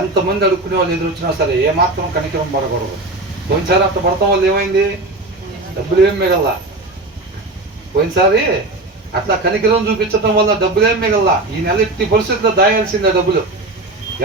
ఎంతమంది అడుక్కునే వాళ్ళు ఎదురు వచ్చినా సరే ఏమాత్రం కనికరం పడకూడదు. పోయినసారి అంత పడతాం వల్ల ఏమైంది, డబ్బులు ఏం మిగల్లా. పోయినసారి అట్లా కనికరం చూపించడం వల్ల డబ్బులు ఏం మిగల్లా. ఈ నెల ఎట్టి పరిస్థితుల్లో దాయాల్సిందే డబ్బులు.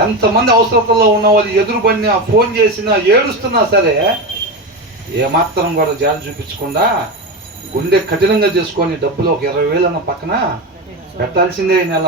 ఎంతమంది అవసరతల్లో ఉన్న వాళ్ళు ఎదురుపడినా, ఫోన్ చేసినా, ఏడుస్తున్నా సరే ఏమాత్రం కూడా జాలి చూపించకుండా గుండె కఠినంగా చేసుకొని డబ్బులు ఒక 20,000 పక్కన పెట్టాల్సిందే ఈ నెల.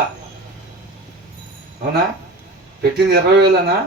అవునా? పెట్టింది 20,000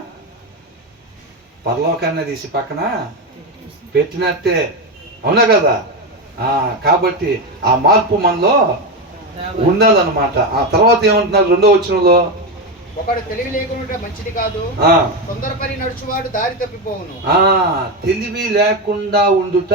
పరలోకాన్ని తీసి పక్కన పెట్టినట్టే. అవునా కదా? కాబట్టి ఆ మార్పు మనలో ఉండాలన్నమాట. ఆ తర్వాత ఏమంటున్నారు 2వ వచనంలో, ఒకడు తెలివి లేకుండా మంచిది కాదు, ఆ, తొందరపడి నడుచువాడు దారి తప్పిపోవును. ఆ, తెలివి లేకుండా ఉండుట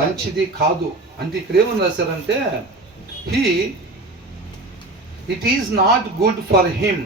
మంచిది కాదు అంటే ఇక్కడ ఏమని రాశారంటే it is not good for him.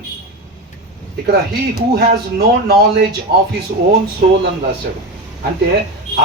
ఇక్కడ he who has no knowledge of his own soul అని రాశాడు. అంటే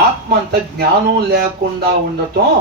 ఆత్మ అంతా జ్ఞానం లేకుండా ఉండటం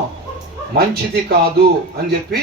మంచిది కాదు అని చెప్పి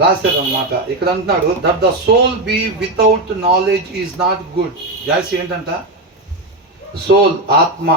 రాశారు అన్నమాట. ఇక్కడ అంటున్నాడు that the soul be without knowledge is not good. జాయిస్ ఏంటంట? సోల్ ఆత్మ,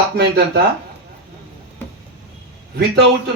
ఆత్మ ఏంటంట? వితౌట్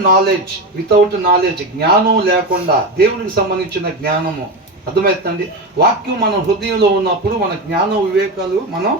నాలెడ్జ్ జ్ఞానం లేకుండా, దేవునికి సంబంధించిన జ్ఞానము. అర్థమవుతుందండి? వాక్యం మన హృదయంలో ఉన్నప్పుడు మన జ్ఞాన వివేకాలు మనం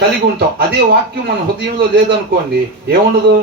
కలిగి ఉంటాం. అదే వాక్యం మన హృదయంలో లేదనుకోండి ఏముండదు,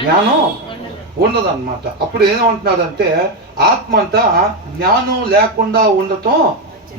జ్ఞానం ఉండదు అన్నమాట. అప్పుడు ఏమంటున్నాడంటే ఆత్మ అంట జ్ఞానం లేకుండా ఉండటం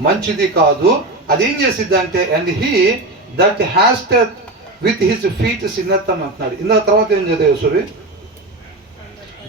మంచిది కాదు. అదేం చేసిద్ది అంటే and he that has with his feet sinneth అని అంటున్నాడు. ఇందా తర్వాత ఏం చదివే సూరి?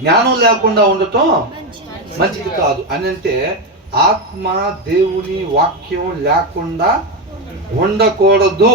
జ్ఞానం లేకుండా ఉండటం మంచిది కాదు అని అంటే ఆత్మ దేవుని వాక్యం లేకుండా ఉండకూడదు.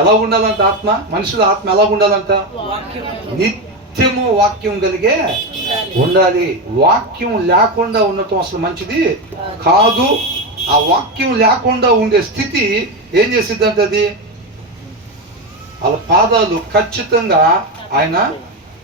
ఎలా ఉండాలంట ఆత్మ? మనుషుల ఆత్మ ఎలా ఉండాలంట? నిత్యము వాక్యం కలిగే ఉండాలి. వాక్యం లేకుండా ఉండటం అసలు మంచిది కాదు. ఆ వాక్యం లేకుండా ఉండే స్థితి ఏం చేసిద్దంటే అది వాళ్ళ పాదాలు ఖచ్చితంగా ఆయన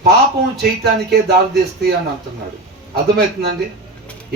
పాపం చేయటానికే దారితీస్తాయి అని అంటున్నాడు. అర్థమవుతుందండి?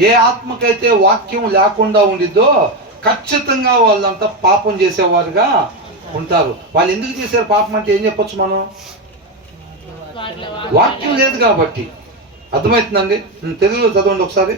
ఏ ఆత్మకైతే వాక్యం లేకుండా ఉండిద్దో ఖచ్చితంగా వాళ్ళంతా పాపం చేసేవారుగా ఉంటారు. వాళ్ళు ఎందుకు చేశారు పాపం అంటే ఏం చెప్పొచ్చు మనం? వాక్యం లేదు కాబట్టి. అర్థమవుతుందండి? తెలుగులో చదవండి ఒకసారి.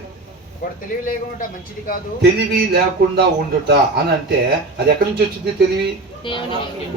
తెలివి లేకుండా మంచిది కాదు, తెలివి లేకుండా ఉండుట అని అంటే అది ఎక్కడి నుంచి వచ్చింది? తెలివి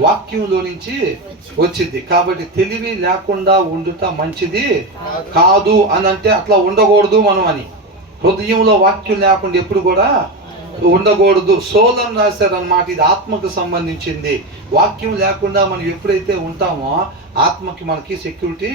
వాక్యంలో నుంచి వచ్చింది. కాబట్టి తెలివి లేకుండా ఉండుట మంచిది కాదు అని అంటే అట్లా ఉండకూడదు మనం అని. హృదయంలో వాక్యం లేకుండా ఎప్పుడు కూడా ఉండకూడదు. సోలం రాశారన్నమాట. ఇది ఆత్మకు సంబంధించింది. వాక్యం లేకుండా మనం ఎప్పుడైతే ఉంటామో ఆత్మకి మనకి సెక్యూరిటీ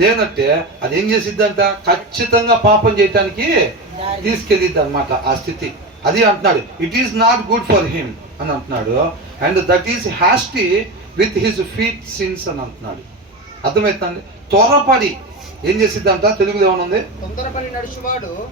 లేనట్టే. అది ఏం చేసిద్దంట? ఖచ్చితంగా పాపం చేయటానికి తీసుకెళ్ళిద్ది అనమాట ఆ స్థితి. అది అంటున్నాడు it is not good for him అని అంటున్నాడు. And that is Hastie with his feet since అని అంటున్నాడు. అర్థమవుతుందండి? త్వరపడి ఏం చేసిద్దంట? తెలుగులో ఏమనుంది?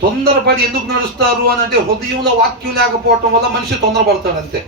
తొందరపడి ఎందుకు నడుస్తారు అని అంటే హృదయంలో వాక్యం లేకపోవటం వల్ల మనిషి తొందరపడతాడు అంతే.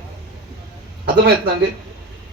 అర్థమవుతుందండి?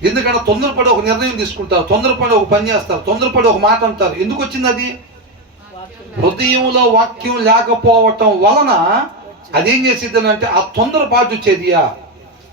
ఎందుకంటే తొందరపడి ఒక నిర్ణయం తీసుకుంటారు, తొందరపడి ఒక పని చేస్తారు, తొందరపడి ఒక మాట అంటారు. ఎందుకు వచ్చింది అది? హృదయంలో వాక్యం లేకపోవటం వలన అదేం చేసిద్దని అంటే ఆ తొందరపాటు వచ్చేదియా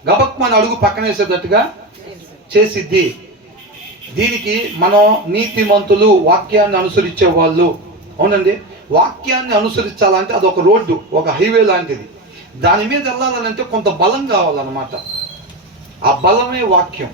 గబక్మని అడుగు పక్కనేసేటట్టుగా చేసిద్ది. దీనికి మనం నీతిమంతులు, వాక్యాన్ని అనుసరించే వాళ్ళు. అవునండి, వాక్యాన్ని అనుసరించాలంటే అది ఒక రోడ్డు, ఒక హైవే లాంటిది. దాని మీద వెళ్ళాలంటే కొంత బలం కావాలన్నమాట. ఆ బలమే వాక్యం.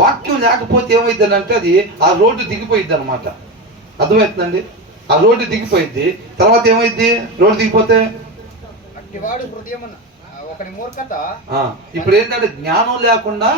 వాక్యం లేకపోతే ఏమైందని అంటే అది ఆ రోడ్డు దిగిపోయిద్ది అనమాట. అర్థమవుతుందండి? ఆ రోడ్డు దిగిపోయిద్ది. తర్వాత ఏమైంది? రోడ్డు దిగిపోతే ఇప్పుడు ఏంటంటే జ్ఞానం లేకుండా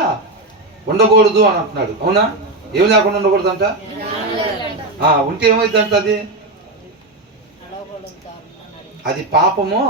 ఉండకూడదు అని అంటున్నాడు. అవునా? ఏం లేకుండా ఉండకూడదు అంట. ఉంటే ఏమైంది అంట? అది పాపము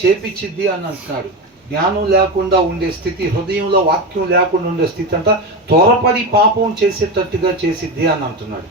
చేపిచ్చిద్ది అని అంటున్నాడు. జ్ఞానం లేకుండా ఉండే స్థితి, హృదయంలో వాక్యం లేకుండా ఉండే స్థితి అంట త్వరపడి పాపం చేసేటట్టుగా చేసిద్ది అని అంటున్నాడు.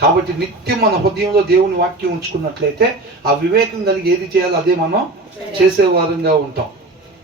కాబట్టి నిత్యం మన హృదయంలో దేవుని వాక్యం ఉంచుకున్నట్లయితే ఆ వివేకం కలిగి ఏది చేయాలో అదే మనం చేసేవారంగా ఉంటాం.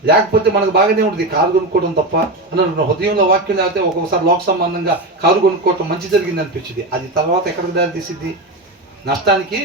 లేకపోతే మనకు బాగానే ఉంటుంది కారు కొనుక్కోవడం తప్ప అన్న హృదయంలో వాక్యం లేకపోతే ఒక్కొక్కసారి లోక సంబంధంగా కారు కొనుక్కోవటం మంచి జరిగింది అనిపించింది. అది తర్వాత ఎక్కడికి దారి తీసిద్ది? నష్టానికి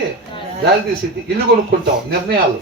దారి తీసిద్ది. ఇల్లు కొనుక్కుంటాం, నిర్ణయాలు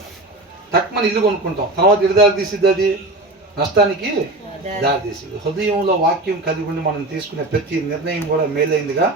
తక్కువ ఇల్లు కొనుక్కుంటాం, తర్వాత ఇల్లు దారి తీసిద్ది, అది నష్టానికి దారి తీసిద్ది. హృదయంలో వాక్యం కలిగి ఉండి మనం తీసుకునే ప్రతి నిర్ణయం కూడా మేలైందిగా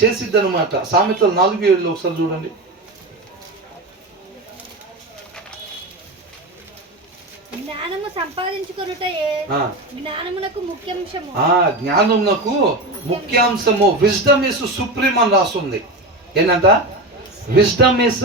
చేసిద్ది అనమాట. సామెతలు 4:7 ఒకసారి చూడండి. జ్ఞానము సంపాదించుకొనుటయే జ్ఞానమునకు ముఖ్యాంశము. జ్ఞానమునకు ముఖ్యాంశము. విజ్డమ్ ఇస్ సుప్రీం అని రాస్తుంది. ఏంటంట? విజ్డమ్ ఇస్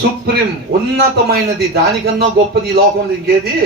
సుప్రీం, ఉన్నతమైనది. దానికన్నా గొప్పది ఈ లోకంలో ఇంకేది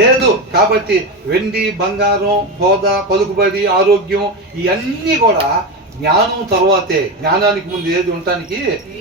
లేదు. కాబట్టి వెండి, బంగారం, హోదా, పలుకుబడి, ఆరోగ్యం ఇవన్నీ కూడా జ్ఞానం తర్వాతే, జ్ఞానానికి ముందు ఏది ఉండటానికి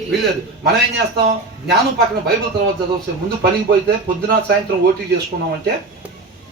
వీల్లేదు. మనం ఏం చేస్తాం, జ్ఞానం పక్కన బైబిల్ తర్వాత చదవస్తే, ముందు పనికి పోతే పొద్దున సాయంత్రం ఓటీ చేసుకున్నామంటే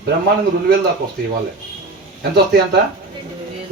బ్రహ్మాండంగా 2000 దాకా వస్తాయి. వాళ్ళే ఎంత వస్తాయి అంట,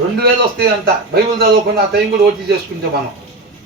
2000 వస్తాయి అంట. బైబిల్ చదవకుండా ఆ టైం కూడా ఓటీ చేసుకుంటే మనం,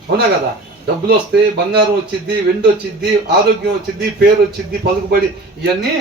అవునా కదా. డబ్బులు వస్తాయి, బంగారం వచ్చిద్ది, వెండి వచ్చిద్ది, ఆరోగ్యం వచ్చిద్ది, పేరు వచ్చిద్ది, పలుకుబడి ఇవన్నీ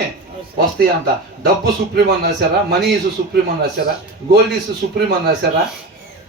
వస్తాయి అంట. డబ్బు సుప్రీం అని రాశారా, మనీ ఈజ్ సుప్రీం అని రాశారా, గోల్డ్ ఈజ్ సుప్రీం అని రాశారా,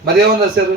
మరి ఏమని రాశారు,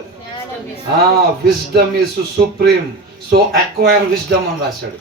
wisdom is supreme, so acquire wisdom అని రాశాడు.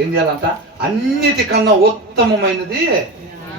ఏం చేయాలంట, అన్నిటికన్నా ఉత్తమమైనది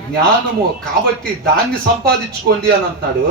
జ్ఞానము, కాబట్టి దాన్ని సంపాదించుకోండి అని అంటున్నాడు.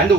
And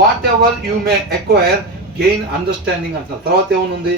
what ever you may acquire gain understanding అంటున్నారు. తర్వాత ఏమనుంది,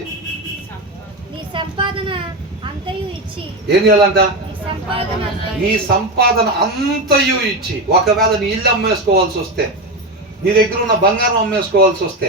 నీ సంపాదన అంతయు ఇచ్చి, ఏం చేయాలంట, నీ నీ సంపాదన అంతయు ఇచ్చి. ఒకవేళ నీ ఇల్లు అమ్మేసుకోవాల్సి వస్తే, నీ దగ్గర ఉన్న బంగారం అమ్మేసుకోవాల్సి వస్తే,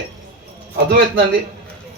అర్థమవుతుందండి,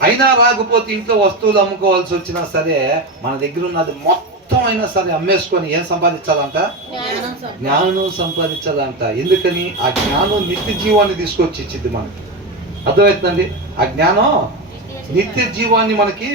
అయినా రాకపోతే ఇంట్లో వస్తువులు అమ్ముకోవాల్సి వచ్చినా సరే, మన దగ్గర ఉన్నది మొత్తం అయినా సరే అమ్మేసుకొని ఏం సంపాదించాలంట, జ్ఞానం సంపాదించాలంట. ఎందుకని, ఆ జ్ఞానం నిత్య జీవాన్ని తీసుకొచ్చి ఇచ్చింది మనకి. అర్థమవుతుందండి, ఆ జ్ఞానం నిత్య జీవాన్ని మనకి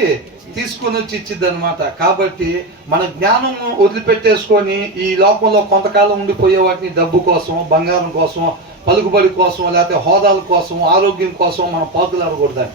తీసుకొని వచ్చి ఇచ్చిద్ది అనమాట. కాబట్టి మన జ్ఞానం వదిలిపెట్టేసుకొని ఈ లోకంలో కొంతకాలం ఉండిపోయే వాటిని డబ్బు కోసం, బంగారం కోసం, పలుకుబడి కోసం, లేకపోతే హోదాల కోసం, ఆరోగ్యం కోసం మనం పాకులాడకూడదని.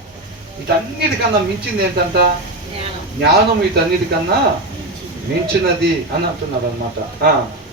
వీటన్నిటికన్నా మించింది ఏంటంట, జ్ఞానం వీటన్నిటికన్నా మించినది అని అంటున్నారు అనమాట.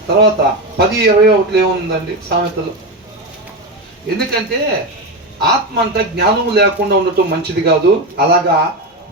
తర్వాత 10:21 ఏముందండి సామెతలు. ఎందుకంటే ఆత్మ అంట జ్ఞానం లేకుండా ఉండటం మంచిది కాదు. అలాగా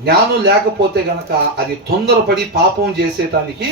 జ్ఞానం లేకపోతే గనక అది తొందరపడి పాపం చేసేటానికి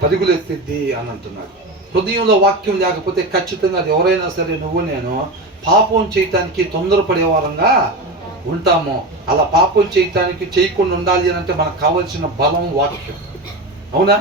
పరుగులెత్తిద్ది అని అంటున్నాడు. హృదయంలో వాక్యం లేకపోతే ఖచ్చితంగా అది ఎవరైనా సరే, నువ్వు నేను పాపం చేయటానికి తొందరపడే వారంగా ఉంటాము. అలా పాపం చేయకుండా ఉండాలి అని అంటే మనకు కావాల్సిన బలం వాక్యం, అవునా.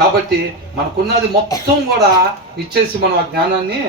కాబట్టి మనకున్నది మొత్తం కూడా ఇచ్చేసి మనం ఆ జ్ఞానాన్ని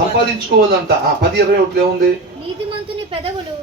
సంపాదించుకోవాలంట. 10:21 ఏముంది, నీతిమంతుని పెదవులు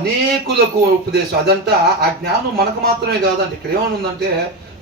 అనేకులకు ఉపదేశం. అదంట ఆ జ్ఞానం మనకు మాత్రమే కాదంటే, ఇక్కడ ఏమనుందంటే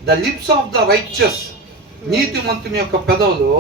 the lips of the righteous, నీతిమంతుని యొక్క పెదవులు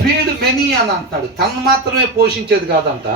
ఫీడ్ మెనీ అని అంటున్నాడు. తను మాత్రమే పోషించేది కాదంట,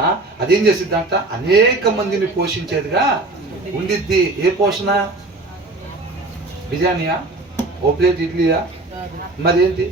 అదేం చేసిద్దంట, అనేక మందిని పోషించేదిగా ఉండిద్ది. ఏ పోషణ, బిర్యానీయా, ఓ ప్లేట్ ఇడ్లీయా, మరి ఏంటి,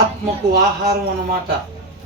ఆత్మకు ఆహారం అన్నమాట.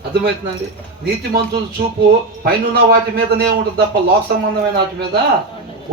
అర్థమవుతుందండి. నీతిమంతుల చూపు పైన వాటి మీదనే ఉంటుంది తప్ప లోక సంబంధమైన వాటి మీద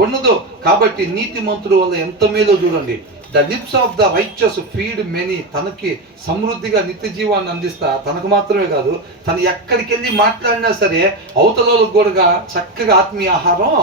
ఉండదు. కాబట్టి నీతిమంతుల వల్ల ఎంత మేలో చూడండి. The lips of the righteous feed many, తనకి సమృద్ధిగా నిత్య జీవాన్ని అందిస్తా, తనకు మాత్రమే కాదు, తను ఎక్కడికి వెళ్ళి మాట్లాడినా సరే అవతలకు కూడా చక్కగా ఆత్మీయ ఆహారం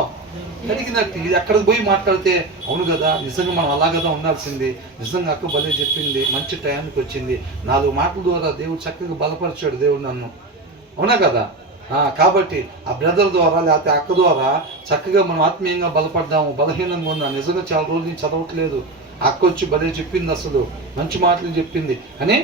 కలిగినట్టు. ఇది ఎక్కడికి పోయి మాట్లాడితే, అవును కదా, నిజంగా మనం అలా కదా ఉండాల్సింది, నిజంగా అక్క భలే చెప్పింది, మంచి టయానికి వచ్చింది, 4 మాటల ద్వారా దేవుడు చక్కగా బలపరిచాడు దేవుడు నన్ను, అవునా కదా. కాబట్టి ఆ బ్రదర్ ద్వారా లేకపోతే అక్క ద్వారా చక్కగా మనం ఆత్మీయంగా బలపడ్డాము. బలహీనంగా ఉన్నా, నిజంగా చాలా రోజులు నుంచి చదవట్లేదు, అక్క వచ్చి భలే చెప్పింది, అసలు మంచి మాటలు చెప్పింది అని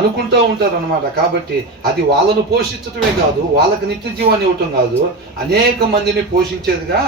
అనుకుంటూ ఉంటారు అనమాట. కాబట్టి అది వాళ్ళను పోషించటమే కాదు, వాళ్ళకి నిత్య జీవాన్ని ఇవ్వటం కాదు, అనేక మందిని పోషించేదిగా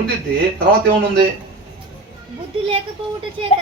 ఉండిద్ది. తర్వాత ఏమనుంది, బుద్ధి లేకపోవుట చేత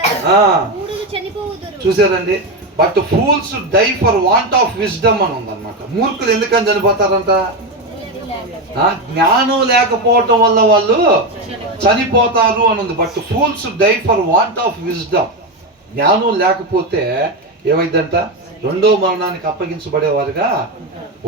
మూఢులు చనిపోవుదురు. చూసారండి, but fools die for want of wisdom అని ఉందన్నమాట. మూర్ఖులు ఎందుకని చనిపోతారంట, జ్ఞానం లేకపోవటం వల్ల వాళ్ళు చనిపోతారు అని ఉంది. But fools die for want of wisdom, జ్ఞానం లేకపోతే ఏమైందంట, 2వ మరణానికి అప్పగించబడేవారుగా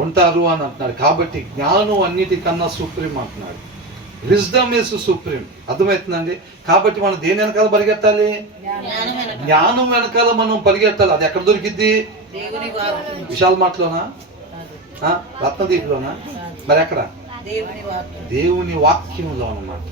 ఉంటారు అని అంటున్నాడు. కాబట్టి జ్ఞానం అన్నిటికన్నా సుప్రీం అంటున్నాడు. Wisdom is supreme. అర్థమవుతుందండి. కాబట్టి మనం దేని వెనకాల పరిగెత్తాలి, జ్ఞానం వెనకాల మనం పరిగెత్తాలి. అది ఎక్కడ దొరికిద్ది, విశాల మాటలోనా, రత్నదీపులోనా, మరి ఎక్కడ, దేవుని వాక్యంలో అన్నమాట.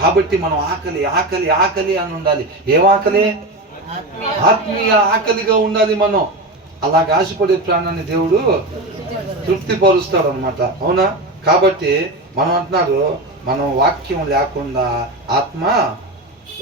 కాబట్టి మనం ఆకలి ఆకలి ఆకలి అని ఉండాలి. ఏం ఆకలి, ఆత్మీయ ఆకలిగా ఉండాలి మనం. అలాగ ఆశపడే ప్రాణాన్ని దేవుడు తృప్తిపరుస్తాడు అనమాట, అవునా. కాబట్టి మనం అంటున్నాడు, మనం వాక్యం లేకుండా ఆత్మ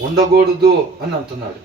ఉండకూడదు అని అంటున్నాడు,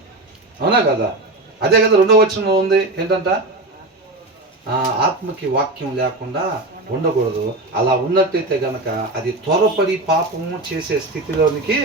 అవునా కదా. అదే కదా 2వ వచనంలో ఉంది, ఏంటంట, ఆత్మకి వాక్యం లేకుండా ఉండకూడదు. అలా ఉన్నట్టయితే గనక అది త్వరపడి పాపము చేసే స్థితిలోనికి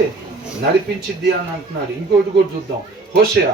నడిపించిద్ది అని అంటున్నాడు. ఇంకోటి కూడా చూద్దాం, హోషేయ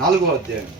4వ అధ్యాయం.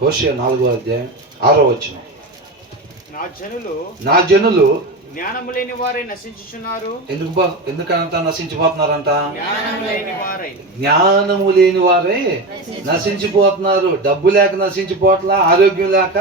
హోషేయ 4వ అధ్యాయం 6వ వచనం. నా జనులు జ్ఞానము లేని వారే నశించుచున్నారు. ఎందుకంట నశించిపోతున్నారంట? జ్ఞానము లేని వారే నశించిపోతున్నారు. డబ్బు లేక నశించిపోవట్లా, ఆరోగ్యం లేక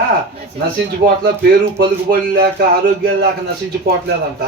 నశించిపోవట్లా, పేరు పలుకుబడి లేక, ఆరోగ్యం లేక నశించిపోవట్లేదంట.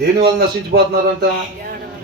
దేని వల్ల నశించిపోతున్నారంట?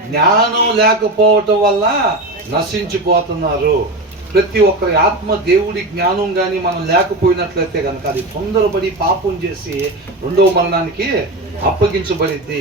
జ్ఞానం లేకపోవటం వల్ల నశించిపోతున్నారు. ప్రతి ఒక్కరి ఆత్మ దేవుడి జ్ఞానం కానీ మనం లేకపోయినట్లయితే కనుక అది తొందరపడి పాపం చేసి 2వ మరణానికి అప్పగించబడిద్ది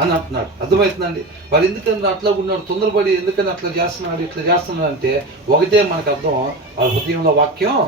అని అంటున్నాడు. అర్థమవుతుందండి? వాడు ఎందుకని అట్లా ఉన్నాడు, తొందరపడి ఎందుకని అట్లా చేస్తున్నాడు, ఇట్లా చేస్తున్నాడు అంటే ఒకటే మనకు అర్థం, వాళ్ళ హృదయంలో వాక్యం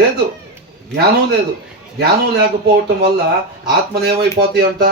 లేదు, జ్ఞానం లేదు. జ్ఞానం లేకపోవటం వల్ల ఆత్మలు ఏమైపోతాయి అంట?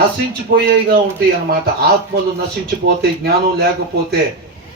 నశించిపోయేగా ఉంటాయి అన్నమాట. ఆత్మలు నశించిపోతాయి జ్ఞానం లేకపోతే.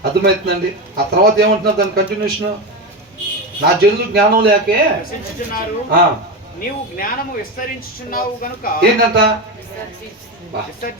అర్థమవుతుందండి? ఆ తర్వాత ఏమంటున్నారు దాని కంటిన్యూషన్? నా జనులు జ్ఞానం లేకే నీవు జ్ఞానము విస్తరించుచున్నావు గనుక. ఏంటంట?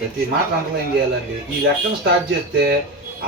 ప్రతి మాట అండర్లైన్ చేయాలండి. ఈ లెక్కను స్టార్ట్ చేస్తే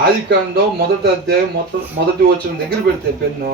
ఆదికాండం 1వ అధ్యాయం మొదటి వచనం దగ్గర పెడితే పెన్ను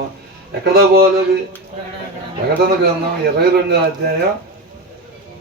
ఎక్కడా పోవాలి? ప్రకటన గ్రంథం 22వ అధ్యాయం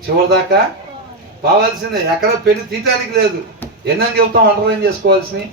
చివరి దాకా పోవాల్సిందే. ఎక్కడ పెళ్లి తీయటానికి లేదు. ఎన్నని చెబుతాం అండర్లైన్ చేసుకోవాల్సినవి,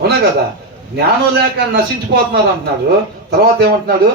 అవునా కదా? జ్ఞానం లేక నశించిపోతున్నారు అంటున్నాడు. తర్వాత ఏమంటున్నాడు?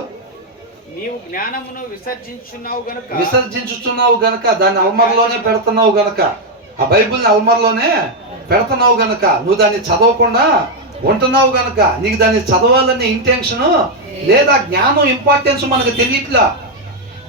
నీవు జ్ఞానమును విసర్జించుచున్నావు గనక, దాన్ని అల్మర్లోనే పెడుతున్నావు గనక, ఆ బైబిల్ని అల్మర్లోనే పెడుతున్నావు గనక, నువ్వు దాన్ని చదవకుండా ఉంటున్నావు గనక, నీకు దాన్ని చదవాలనే ఇంటెన్షన్ లేదా జ్ఞానం ఇంపార్టెన్స్ మనకు తెలియట్లా,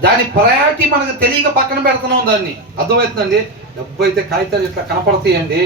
దాని ప్రయారిటీ మనకు తెలియక పక్కన పెడుతున్నాం దాన్ని. అర్థమవుతుందండి? డబ్బు అయితే కాగితాలు ఇట్లా కనపడతాయండి,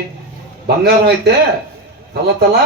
బంగారం అయితే తల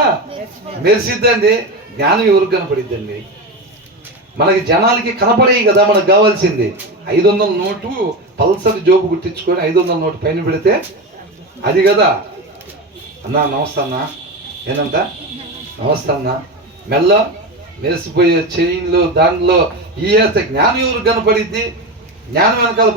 మెరిసిద్దండి. జ్ఞానం ఎవరికి కనపడిద్దండి? మనకి జనాలకి కనపడేవి కదా మనకు కావాల్సింది. 500 నోటు పల్సర్ జోబు గుట్టించుకొని 500 నోటు పైన పెడితే అది కదా. అన్నా నమస్తే అన్నా, ఏంటంట నమస్తే అన్నా, మెల్ల మెరిసిపోయే చైన్లు దానిలో ఇయేస్తే జ్ఞానం ఎవరికి కనపడిద్ది? జ్ఞానం వెనకాల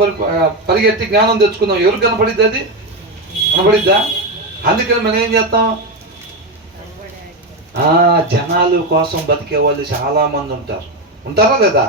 పరిగెట్టి జ్ఞానం తెచ్చుకుందాం, ఎవరికి కనపడిద్ది? అది కనపడిద్దా? అందుకని మనం ఏం చేస్తాం? జనాలు కోసం బతికే వాళ్ళు చాలా మంది ఉంటారా లేదా?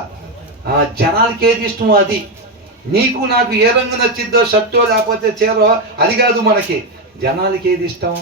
జనాలకి ఏది ఇష్టమో అది. నీకు నాకు ఏ రంగు నచ్చిద్దో, షర్టో లేకపోతే చీరో అది కాదు మనకి. జనాలకి ఏది ఇష్టం?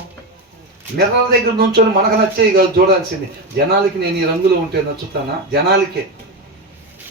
మిర్రర్ దగ్గర నుంచొని మనకు నచ్చేవి కాదు చూడాల్సింది. జనాలకి నేను ఈ రంగులో ఉంటే నచ్చుతానా? జనాలకే.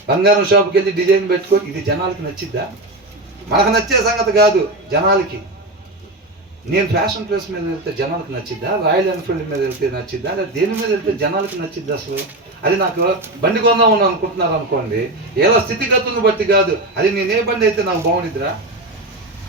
బంగారం షాప్కి వెళ్ళి డిజైన్ పెట్టుకొని ఇది జనాలకి నచ్చిద్దా? మనకు నచ్చే సంగతి కాదు, జనాలకి. నేను ఫ్యాషన్ ప్లేస్ మీద వెళ్తే జనాలకు నచ్చిద్దా? రాయల్ ఎన్ఫీల్డ్ మీద వెళ్తే నచ్చిద్దా? లేదా దేని మీద వెళ్తే జనాలకి నచ్చిద్దా? అసలు అది నాకు బండి కొందాం అనుకుంటున్నారు అనుకోండి, ఏదో స్థితిగతులను బట్టి కాదు, అది నేను ఏ బండి అయితే నాకు బాగుండిద్దిరా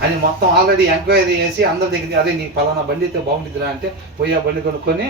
అని మొత్తం ఆల్రెడీ ఎంక్వైరీ చేసి అందరి దగ్గర అదే నీ పలానా బండి అయితే బాగుండిద్దిరా అంటే పోయి ఆ బండి కొనుక్కొని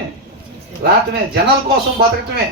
రావటమే, జనాల కోసం బతకటమే,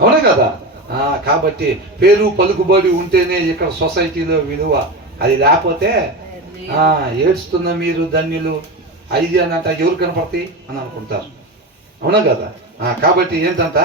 అవునా కదా? కాబట్టి పేరు పలుకుబడి ఉంటేనే ఇక్కడ సొసైటీలో విలువ. అది లేకపోతే ఏడ్చుతున్న మీరు ధన్యులు ఐదు అనంట ఎవరు కనపడతాయి అని అనుకుంటారు, అవునా కదా? కాబట్టి ఏంటంట?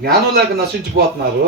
జ్ఞానం లేక నశించిపోతున్నారు.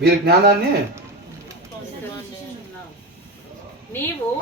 మీరు జ్ఞానాన్ని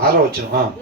6వ వచనం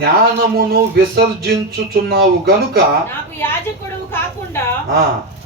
జ్ఞానమును విసర్జించుచున్నావు గనుక నాకు యాజకుడువు కాకుండా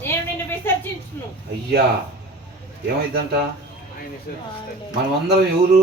నేను నిన్ను విసర్జించును. అయ్యా ఏమైందంట? మనమందరం ఎవరు?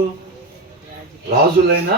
రాజులైన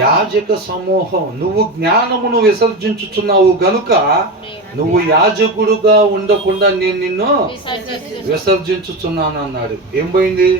యాజక సమూహం. నువ్వు జ్ఞానమును విసర్జించుచున్నావు గనుక నువ్వు యాజకుడుగా ఉండకుండా నేను నిన్ను విసర్జించుచున్నాను అన్నాడు. ఏం పోయింది?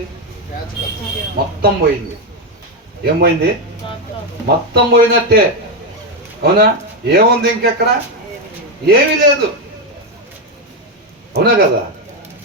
మొత్తం పోయింది. ఏం పోయింది? మొత్తం పోయినట్టే, అవునా? ఏముంది ఇంకెక్కడ? ఏమీ లేదు, అవునా కదా?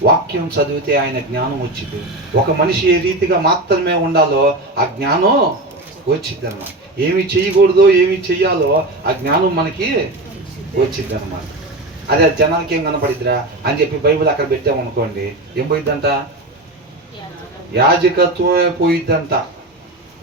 వాక్యం చదివితే ఆయన జ్ఞానం వచ్చింది. ఒక మనిషి ఏ రీతిగా మాత్రమే ఉండాలో ఆ జ్ఞానం వచ్చింది అన్నమాట. ఏమి చేయకూడదో ఏమి చెయ్యాలో ఆ జ్ఞానం మనకి వచ్చింది అన్నమాట. అదే జనాలకి ఏం కనపడిద్దిరా అని చెప్పి బైబిల్ అక్కడ పెట్టామనుకోండి, ఏం పోయిద్దంట? యాజకత్వమే పోయిద్దంట,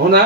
అవునా?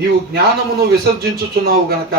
నీవు జ్ఞానమును విసర్జించుచున్నావు గనక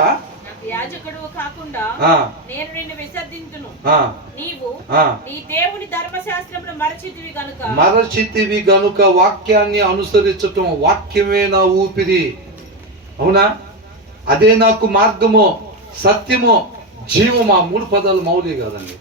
యాజకుడు కాకుండా నేను నిన్ను విసర్జించును. నీవు నీ దేవుని ధర్మశాస్త్రమును మరచితివి గనుక వాక్యాన్ని అనుసరించటం. వాక్యమే నా ఊపిరి, అవునా? అదే నాకు మార్గము, సత్యము, జీవము. ఆ 3 పదాలు మౌలి కాదండి.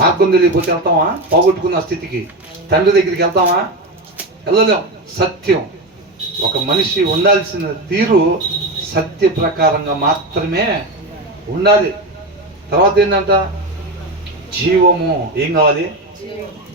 మార్గం తెలియకపోతే వెళ్తామా? పోగొట్టుకున్న స్థితికి తండ్రి దగ్గరికి వెళ్తామా? వెళ్ళలేం. సత్యం, ఒక మనిషి ఉండాల్సిన తీరు సత్య ప్రకారంగా మాత్రమే ఉండాలి. తర్వాత ఏంటంట? జీవము. ఏం కావాలి?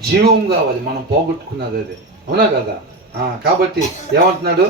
జీవం కావాలి. మనం పోగొట్టుకున్నది అదే. అవునా కదా? కాబట్టి ఏమంటున్నాడు?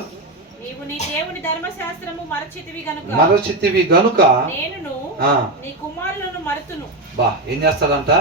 నీవు నీ దేవుని ధర్మశాస్త్రము మరచితివి గనుక నేను నీ కుమారులను మరుతును. ఏం చేస్తాడంట?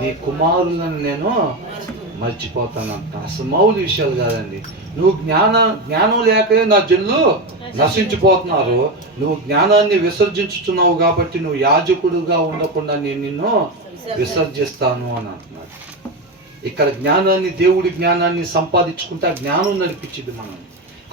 నీ కుమారులను నేను మర్చిపోతానంట. అసలు మౌలి విషయాలు కాదండి. నువ్వు జ్ఞానం లేకే నా జనులు నశించిపోతున్నారు. నువ్వు జ్ఞానాన్ని విసర్జించుతున్నావు కాబట్టి నువ్వు యాజకుడుగా ఉండకుండా నేను నిన్ను విసర్జిస్తాను అని అంటున్నాడు. ఇక్కడ జ్ఞానాన్ని, దేవుడి జ్ఞానాన్ని సంపాదించుకుంటే ఆ జ్ఞానం నడిపించింది మనం.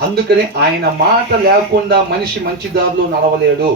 అందుకని ఆయన మాట లేకుండా మనిషి మంచి దారిలో నడవలేడు.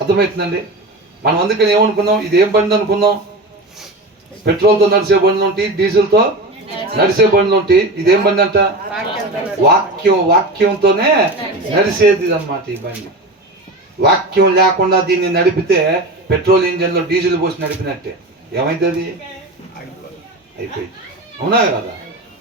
అర్థమవుతుందండి? మనం అందుకని ఏమనుకున్నాం? ఇదేం బండి అనుకున్నాం? పెట్రోల్తో నడిచే బండ్లు ఉంటాయి, డీజిల్తో నడిచే బండ్లు ఉంటాయి. ఇదేం బండి అంట? వాక్యంతోనే నడిచేది అన్నమాట ఈ బండి. వాక్యం లేకుండా దీన్ని నడిపితే పెట్రోల్ ఇంజన్లో డీజిల్ పోసి నడిపినట్టే. ఏమైతుంది? అయిపోయింది. అవునా కదా?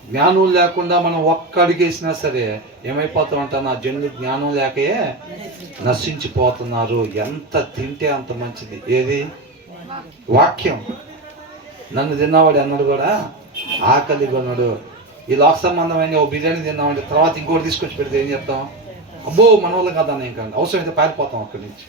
జ్ఞానం లేకుండా మనం ఒక్క అడిగేసినా సరే ఏమైపోతామంట? నా జనులు జ్ఞానం లేకే నశించిపోతున్నారు. ఎంత తింటే అంత మంచిది. ఏది? వాక్యం. నన్ను తిన్నవాడు అన్నాడు కూడా ఆకలి కొన్నాడు. ఈ లోక సంబంధమైన ఓ బిర్యానీ తిన్నామంటే తర్వాత ఇంకోటి తీసుకొచ్చి పెడితే ఏం చేస్తాం? అబ్బో మన వాళ్ళు కదా ఇంకా అవసరమైతే పారిపోతాం, అక్కడి నుంచి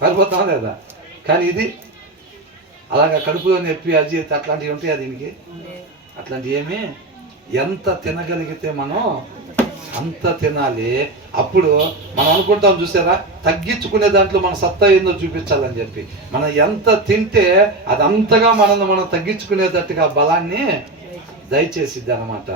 పారిపోతాం లేదా? కానీ ఇది అలాగా కడుపులో నొప్పి, అజీర్తి అట్లాంటివి ఉంటాయి. దీనికి అట్లాంటివి ఏమి, ఎంత తినగలిగితే మనం అంత తినాలి. అప్పుడు మనం అనుకుంటాం చూసారా, తగ్గించుకునే దాంట్లో మన సత్తా ఏందో చూపించాలని చెప్పి. మనం ఎంత తింటే అది అంతగా మనల్ని మనం తగ్గించుకునేటట్టుగా బలాన్ని దయచేసిద్ది అనమాట.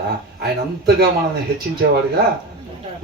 ఆయన అంతగా మనల్ని హెచ్చించేవాడుగా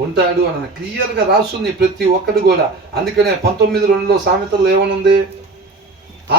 ఉంటాడు అని క్లియర్గా రాస్తుంది ప్రతి ఒక్కటి కూడా. అందుకనే 19:2 సామెతల్లో ఏమనుంది?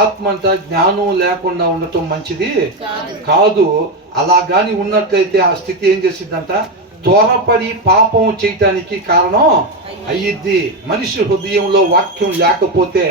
ఆత్మ అంట జ్ఞానం లేకుండా ఉండటం మంచిది కాదు. అలా గాని ఉన్నట్లయితే ఆ స్థితి ఏం చేసిద్దంట? త్వరపడి పాపం చేయటానికి కారణం అయ్యిద్ది. మనిషి హృదయంలో వాక్యం లేకపోతే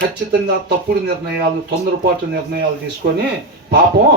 ఖచ్చితంగా తప్పుడు నిర్ణయాలు, తొందరపాటు నిర్ణయాలు తీసుకొని పాపం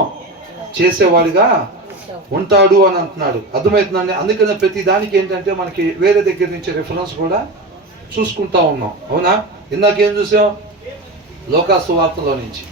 చేసేవాడిగా ఉంటాడు అని అంటున్నాడు. అర్థమవుతుందండి? అందుకనే ప్రతి దానికి ఏంటంటే మనకి వేరే దగ్గర నుంచి రెఫరెన్స్ కూడా చూసుకుంటా ఉన్నాం. అవునా? ఇందాకేం చూసాం? లోకాసు వార్తలో నుంచి.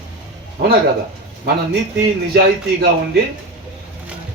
అవునా కదా? మన నీతి నిజాయితీగా ఉండి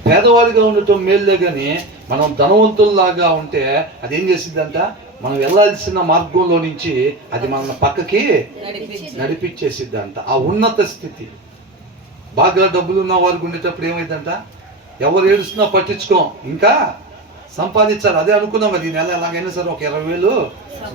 పేదవాడిగా ఉండటం మేలులే, కానీ మనం ధనవంతుల్లాగా ఉంటే అది ఏం చేసిందంట? మనం వెళ్ళాల్సిన మార్గంలో నుంచి అది మన పక్కకి నడిపించేసిద్దంట. ఆ ఉన్నత స్థితి. బాగా డబ్బులు ఉన్న వారికి ఉండేటప్పుడు ఏమైందంట? ఎవరు ఏడుస్తున్నా పట్టించుకోం, ఇంకా సంపాదించాలి. అదే అనుకున్నాం, అది నెల ఎలాగైనా సరే ఒక 20,000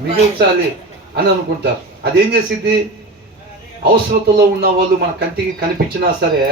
మిగిల్చాలి అని అనుకుంటారు. అదేం చేసిద్ది? అవసరతలో ఉన్న వాళ్ళు మన కంటికి కనిపించినా సరే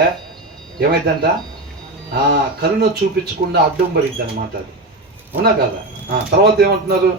ఏమైందంట? కరుణ చూపించకుండా అడ్డం పడిద్ది అనమాట అది. అవునా కదా? తర్వాత ఏమంటున్నారు?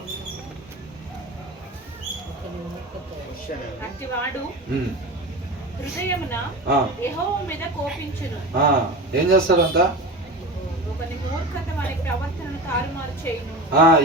ఏం చేస్తాడంట?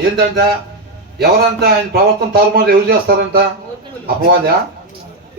ఏంటంట? ఎవరంట ఆయన ప్రవర్తన తారుమారు ఎవరు చేస్తారంట? అపవాదా?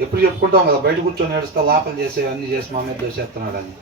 ఎప్పుడు చెప్పుకుంటాం కదా, బయట కూర్చొని ఏడుస్తా లాపలు చేసే అన్ని చేసి మా మీద దోషేస్తున్నాడు అని.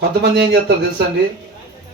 కొంతమంది ఏం చేస్తారు తెలుసండి?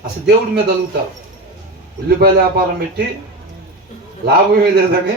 అసలు దేవుడి మీద అలుగుతారు. ఉల్లిపాయల వ్యాపారం పెట్టి లాభం లేదని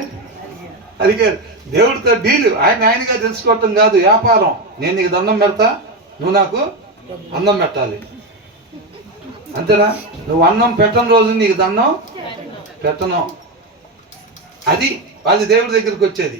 అడిగే దేవుడితో డీలు. ఆయనగా తెలుసుకోవటం కాదు, వ్యాపారం. నేను నీకు దండం పెడతా, నువ్వు నాకు అన్నం పెట్టాలి. అంతేనా? నువ్వు అన్నం పెట్టని రోజు నీకు దండం పెట్టను. అది వాళ్ళు దేవుడి దగ్గరికి వచ్చేది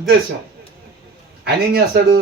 ఉద్దేశం. ఆయన ఏం చేస్తాడు?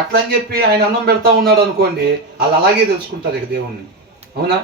అట్లా అని చెప్పి ఆయన అన్నం పెడతా ఉన్నాడు అనుకోండి, వాళ్ళు అలాగే తెలుసుకుంటారు ఇక దేవుణ్ణి. అవునా?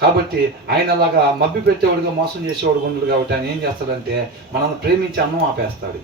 కాబట్టి ఆయన అలాగా మభ్య పెట్టేవాడుగా, మోసం చేసేవాడుగా ఉన్నాడు. కాబట్టి ఆయన ఏం చేస్తాడంటే మనల్ని ప్రేమించి అన్నం ఆపేస్తాడు.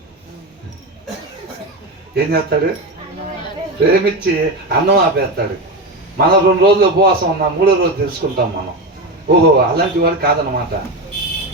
ఏం చేస్తాడు? ప్రేమించి అన్నం ఆపేస్తాడు. మనం 2 రోజులు ఉపవాసం ఉన్నాం, 3వ రోజు తెలుసుకుంటాం మనం, ఓహో అలాంటి వాడు కాదనమాట.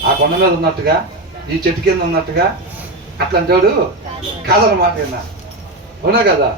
ఆ కొండ మీద ఉన్నట్టుగా, ఈ చెట్టు కింద ఉన్నట్టుగా అట్లాంటి వాడు కాదనమాట. అవునా కదా?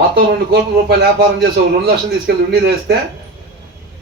మొత్తం 2 కోట్ల రూపాయలు వ్యాపారం చేసి 2 లక్షలు తీసుకెళ్ళి ఉండిలో వేస్తే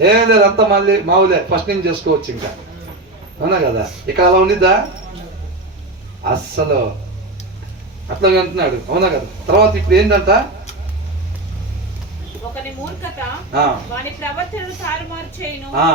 ఏమీ లేదు, అంతా మళ్ళీ మావులే, ఫస్ట్ నుంచి చేసుకోవచ్చు ఇంకా. అవునా కదా? ఇక్కడ అలా ఉండిద్దా? అస్సలు అట్లాగే అంటున్నాడు, అవునా కదా. తర్వాత ఇప్పుడు ఏంటంట, ఒకని మూర్ఖత ఆ, వాని ప్రవర్తనను తారుమారు చేయును. ఆ,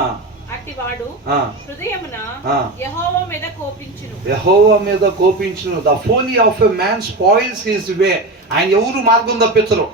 అట్టివాడు ఆ, హృదయమున ఆ. యెహోవా మీద కోపించును. యెహోవా మీద కోపించును. The folly of a man spoils his way. ఆయన ఎవరు మార్గం తప్పించరు.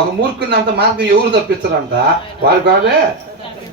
ఒక మూర్ఖుని అంత మార్గం ఎవరు తప్పించరంట, వాడు కాదే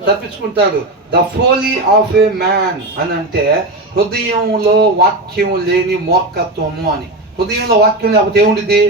తప్పించుకుంటాడు. The folly of a man అని అంటే హృదయంలో వాక్యం లేని మూర్ఖత్వము అని. హృదయంలో వాక్యం లేకపోతే ఏముండిద్ది?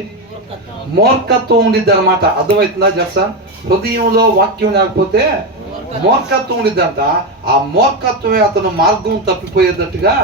మూర్ఖత్వం ఉండిద్ది అనమాట. అర్థమవుతుందా జర్సా? హృదయంలో వాక్యం లేకపోతే మూర్ఖత్వం ఉండిద్దంట. ఆ మూర్ఖత్వమే అతను మార్గం తప్పిపోయేటట్టుగా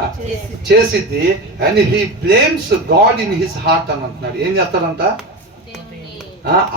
చేసిద్ది. And he blames God in his heart అని అంటున్నాడు. ఏం చేస్తాడంట,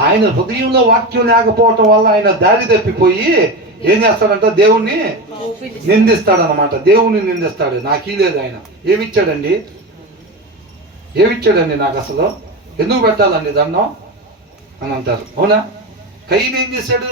ఆయన హృదయంలో వాక్యం లేకపోవటం వల్ల ఆయన దారి తప్పిపోయి ఏం చేస్తాడంట, దేవుణ్ణి నిందిస్తాడనమాట. దేవుణ్ణి నిందిస్తాడు. నాకు లేదు, ఆయన ఏమిచ్చాడండి, ఏమిచ్చాడండి నాకు, అసలు ఎందుకు పెట్టాలండి దండం అని అంటారు. అవునా? కయ్యను ఏం చేశాడు,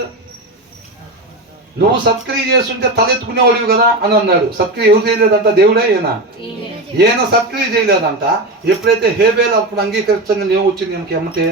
నువ్వు సత్క్రియ చేస్తుంటే తలెత్తుకునేవాడివి కదా అని అన్నాడు. సత్క్రియ ఎవరు చేయలేదంట, దేవుడే. ఈయన సత్క్రియ చేయలేదంట. ఎప్పుడైతే హేబేలు అప్పుడు అంగీకరించంగా ఏమొచ్చింది, ఈయనకి ఎమ్మటే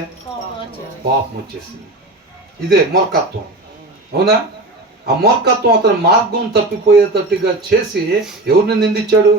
పాపం వచ్చేసింది. ఇదే మూర్ఖత్వం. అవునా? ఆ మూర్ఖత్వం అతను మార్గం తప్పిపోయేటట్టుగా చేసి ఎవరిని నిందించాడు,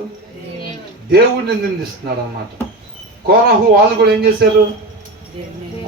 దేవుడిని నిందిస్తున్నాడు అన్నమాట. కోరాహు వాళ్ళు కూడా ఏం చేశారు,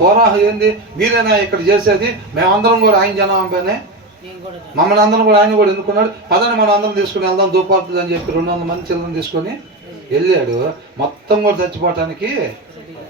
కోరాహు ఏంది, మీరేనా ఇక్కడ చేసేది, మేమందరం కూడా ఆయన జనాభానే, మమ్మల్ని అందరం కూడా ఆయన కూడా ఎన్నుకున్నాడు, పదని మనం అందరం తీసుకుని వెళ్దాం దూపార్తుంది అని చెప్పి 200 మంది చిల్లరని తీసుకొని వెళ్ళాడు. మొత్తం కూడా చచ్చిపోవటానికి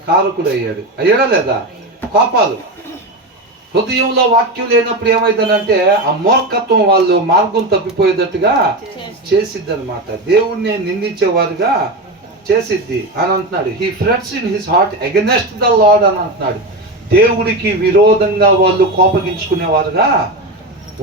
కారకుడు అయ్యాడు. అయ్యాడా లేదా? కోపాలు. హృదయంలో వాక్యం లేనప్పుడు ఏమైందనంటే ఆ మూర్ఖత్వం వాళ్ళు మార్గం తప్పిపోయేటట్టుగా చేసిద్ది అనమాట. దేవుణ్ణి నిందించేవారుగా చేసిద్ది అని అంటున్నాడు. He ఫ్రెడ్స్ in his heart against the lord అని అంటున్నాడు. దేవుడికి విరోధంగా వాళ్ళు కోపగించుకునేవారుగా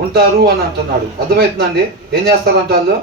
ఉంటారు అని అంటున్నాడు. అర్థమవుతుందండి? ఏం చేస్తారంట వాళ్ళు?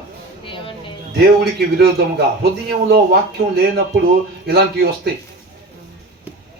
దేవుడికి విరోధంగా. హృదయంలో వాక్యం లేనప్పుడు ఇలాంటివి వస్తాయి.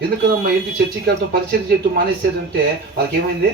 ఎందుకనమ్మా ఏంటి చర్చికి వెళ్ళటం, పరిచయం చేయటం మానేశారంటే వాళ్ళకి ఏమైంది,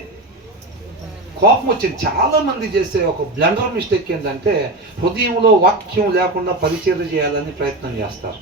కోపం వచ్చింది. చాలా మంది చేసే ఒక బ్లండర్ మిస్టేక్ ఏంటంటే హృదయంలో వాక్యం లేకుండా పరిచయం చేయాలని ప్రయత్నం చేస్తారు.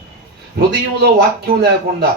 హృదయంలో వాక్యం లేకుండా,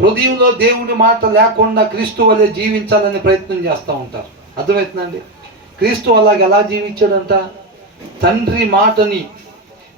హృదయంలో దేవుని మాట లేకుండా క్రీస్తు వల్లే జీవించాలని ప్రయత్నం చేస్తూ ఉంటారు. అర్థమవుతుందండి? క్రీస్తు అలాగే ఎలా జీవించాడంట, తండ్రి మాటని,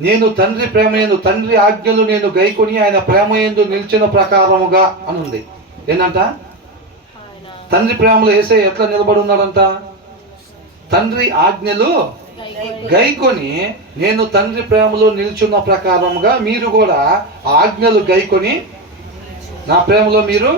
నేను తండ్రి ప్రేమ యందు, తండ్రి ఆజ్ఞలు నేను గైకొని ఆయన ప్రేమ యందు నిలిచిన ప్రకారముగా అని ఉంది. ఏంటంట, తండ్రి ప్రేమలో యేసయ్య ఎట్లా నిలబడి ఉన్నాడంట, తండ్రి ఆజ్ఞలు గైకొని నేను తండ్రి ప్రేమలో నిల్చున్న ప్రకారముగా మీరు కూడా ఆజ్ఞలు గైకొని నా ప్రేమలో మీరు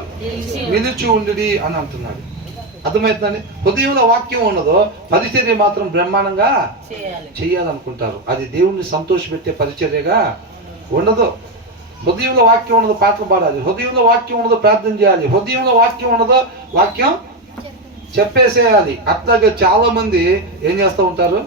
నిలిచి ఉండి అని అంటున్నాడు. అర్థమవుతుందండి? హృదయంలో వాక్యం ఉండదు, పరిచర్య మాత్రం బ్రహ్మాండంగా చేయాలనుకుంటారు. అది దేవుణ్ణి సంతోషపెట్టే పరిచర్యగా ఉండదు. హృదయంలో వాక్యం ఉండదు, పాటలు పాడాలి. హృదయంలో వాక్యం ఉండదు, ప్రార్థన చేయాలి. హృదయంలో వాక్యం ఉండదు, వాక్యం చెప్పేసేయాలి. అట్లాగే చాలా మంది ఏం చేస్తూ ఉంటారు,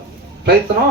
ప్రయత్నం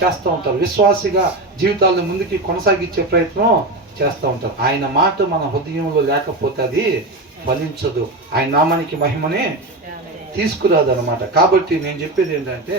చేస్తూ ఉంటారు. విశ్వాసిగా జీవితాలను ముందుకి కొనసాగించే ప్రయత్నం చేస్తూ ఉంటారు. ఆయన మాట మన హృదయంలో లేకపోతే అది ఫలించదు, ఆయన నామానికి మహిమనే తీసుకురాదు అనమాట. కాబట్టి నేను చెప్పేది ఏంటంటే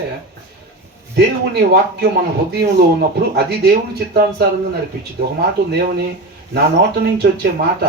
దేవుని వాక్యం మన హృదయంలో ఉన్నప్పుడు అది దేవుని చిత్తానుసారంగా నడిపించింది. ఒక మాట ఉంది, దేవుని నా నోట నుంచి వచ్చే మాట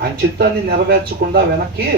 ఆయన చిత్తాన్ని నెరవేర్చకుండా వెనక్కి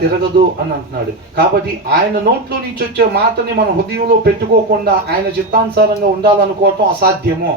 తిరగదు అని అంటున్నాడు. కాబట్టి ఆయన నోట్లో నుంచి వచ్చే మాటని మన హృదయంలో పెట్టుకోకుండా ఆయన చిత్తానుసారంగా ఉండాలనుకోవటం అసాధ్యము.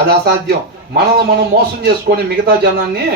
అది అసాధ్యం. మనల్ని మనం మోసం చేసుకొని మిగతా జనాన్ని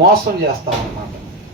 మోసం చేస్తాం అన్నమాట.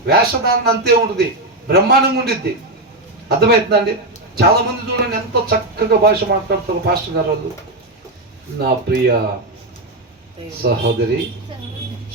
వేషధారణ అంతే ఉంటుంది, బ్రహ్మాండంగా ఉండిద్ది. అర్థమవుతుందండి? చాలా మంది చూడండి ఎంతో చక్కగా భాష మాట్లాడతారు పాస్టర్ గారు వాళ్ళు. నా ప్రియ సహోదరి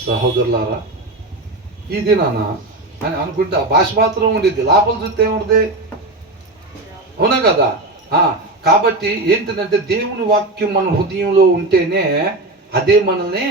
సహోదరులారా ఇది నాన్న అని అనుకుంటా భాష మాత్రం ఉండిద్ది, లోపల చూస్తే ఏముంటుంది, అవునా కదా? కాబట్టి ఏంటంటే దేవుని వాక్యం మన హృదయంలో ఉంటేనే అదే మనల్ని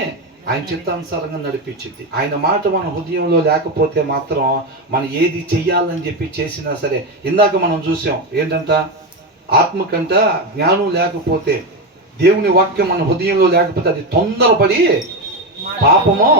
ఆయన చిత్తానుసారంగా నడిపించింది. ఆయన మాట మన హృదయంలో లేకపోతే మాత్రం మనం ఏది చెయ్యాలని చెప్పి చేసినా సరే, ఇందాక మనం చూసాం ఏంటంట, ఆత్మకంట జ్ఞానం లేకపోతే, దేవుని వాక్యం మన హృదయంలో లేకపోతే అది తొందరపడి పాపము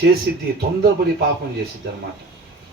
చేసిద్ది, తొందరపడి పాపం చేసిద్ది అనమాట.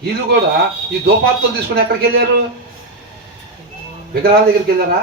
వీళ్ళు కూడా ఈ దోపాత్తులు తీసుకుని ఎక్కడికి వెళ్ళారు, విగ్రహాల దగ్గరికి వెళ్ళారా,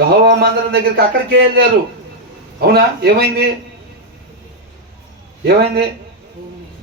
యెహోవా మందిరం దగ్గరికి అక్కడికే వెళ్ళారు. అవునా? ఏమైంది?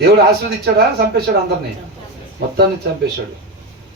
దేవుడు ఆశీర్వదించాడా? చంపేశాడు అందరినీ, మొత్తాన్ని చంపేశాడు.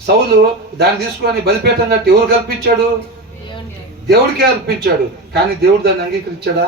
సౌలు దాన్ని తీసుకొని బలిపీఠం కట్టి ఎవరికి అర్పించాడు? దేవుడికే అర్పించాడు. కానీ దేవుడు దాన్ని అంగీకరించాడా?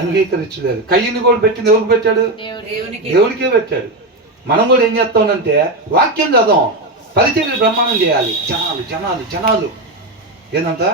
అంగీకరించలేదు. కయ్యని కూడా పెట్టింది ఎవరికి పెట్టాడు? దేవుడికే పెట్టాడు. మనం కూడా ఏం చేస్తామంటే వాక్యం చదవం, పరిచర్య బ్రహ్మాండం చేయాలి. జనాలు ఏందంట?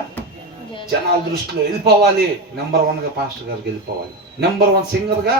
జనాల దృష్టిలో వెళ్ళిపోవాలి. నెంబర్ 1గా పాస్టర్ గారికి వెళ్ళిపోవాలి, నెంబర్ 1 సింగర్గా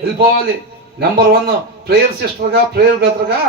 వెళ్ళిపోవాలి, నెంబర్ 1 ప్రేయర్ సిస్టర్గా, ప్రేయర్ బ్రదర్గా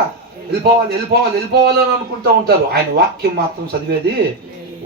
వెళ్ళిపోవాలి అని అనుకుంటూ ఉంటారు. ఆయన వాక్యం మాత్రం చదివేది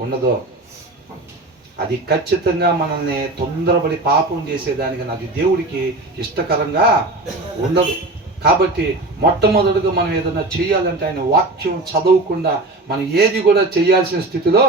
ఉండదు. అది ఖచ్చితంగా మనల్ని తొందరపడి పాపం చేసేదానికి అది దేవుడికి ఇష్టకరంగా ఉండదు. కాబట్టి మొట్టమొదటిగా మనం ఏదైనా చేయాలంటే ఆయన వాక్యం చదవకుండా మనం ఏది కూడా చేయాల్సిన స్థితిలో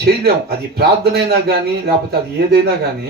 చేయలేము. అది ప్రార్థనైనా కానీ లేకపోతే అది ఏదైనా కానీ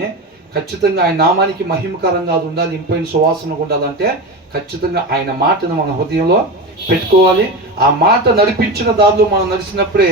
ఖచ్చితంగా ఆయన నామానికి మహిమకరంగా అది ఉండాలి, ఇంపైన సువాసనగా ఉండాలంటే ఖచ్చితంగా ఆయన మాటను మన హృదయంలో పెట్టుకోవాలి. ఆ మాట నడిపించిన దారిలో మనం నడిచినప్పుడే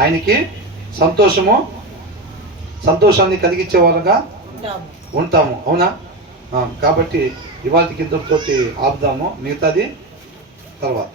ఆయనకి సంతోషాన్ని కలిగించేవారుగా ఉంటాము. అవునా? కాబట్టి ఇవాళకి ఇద్దరితోటి ఆపుదాము, మిగతాది తర్వాత.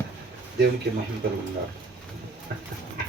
దేవునికి మహిమ కలుగును గాక.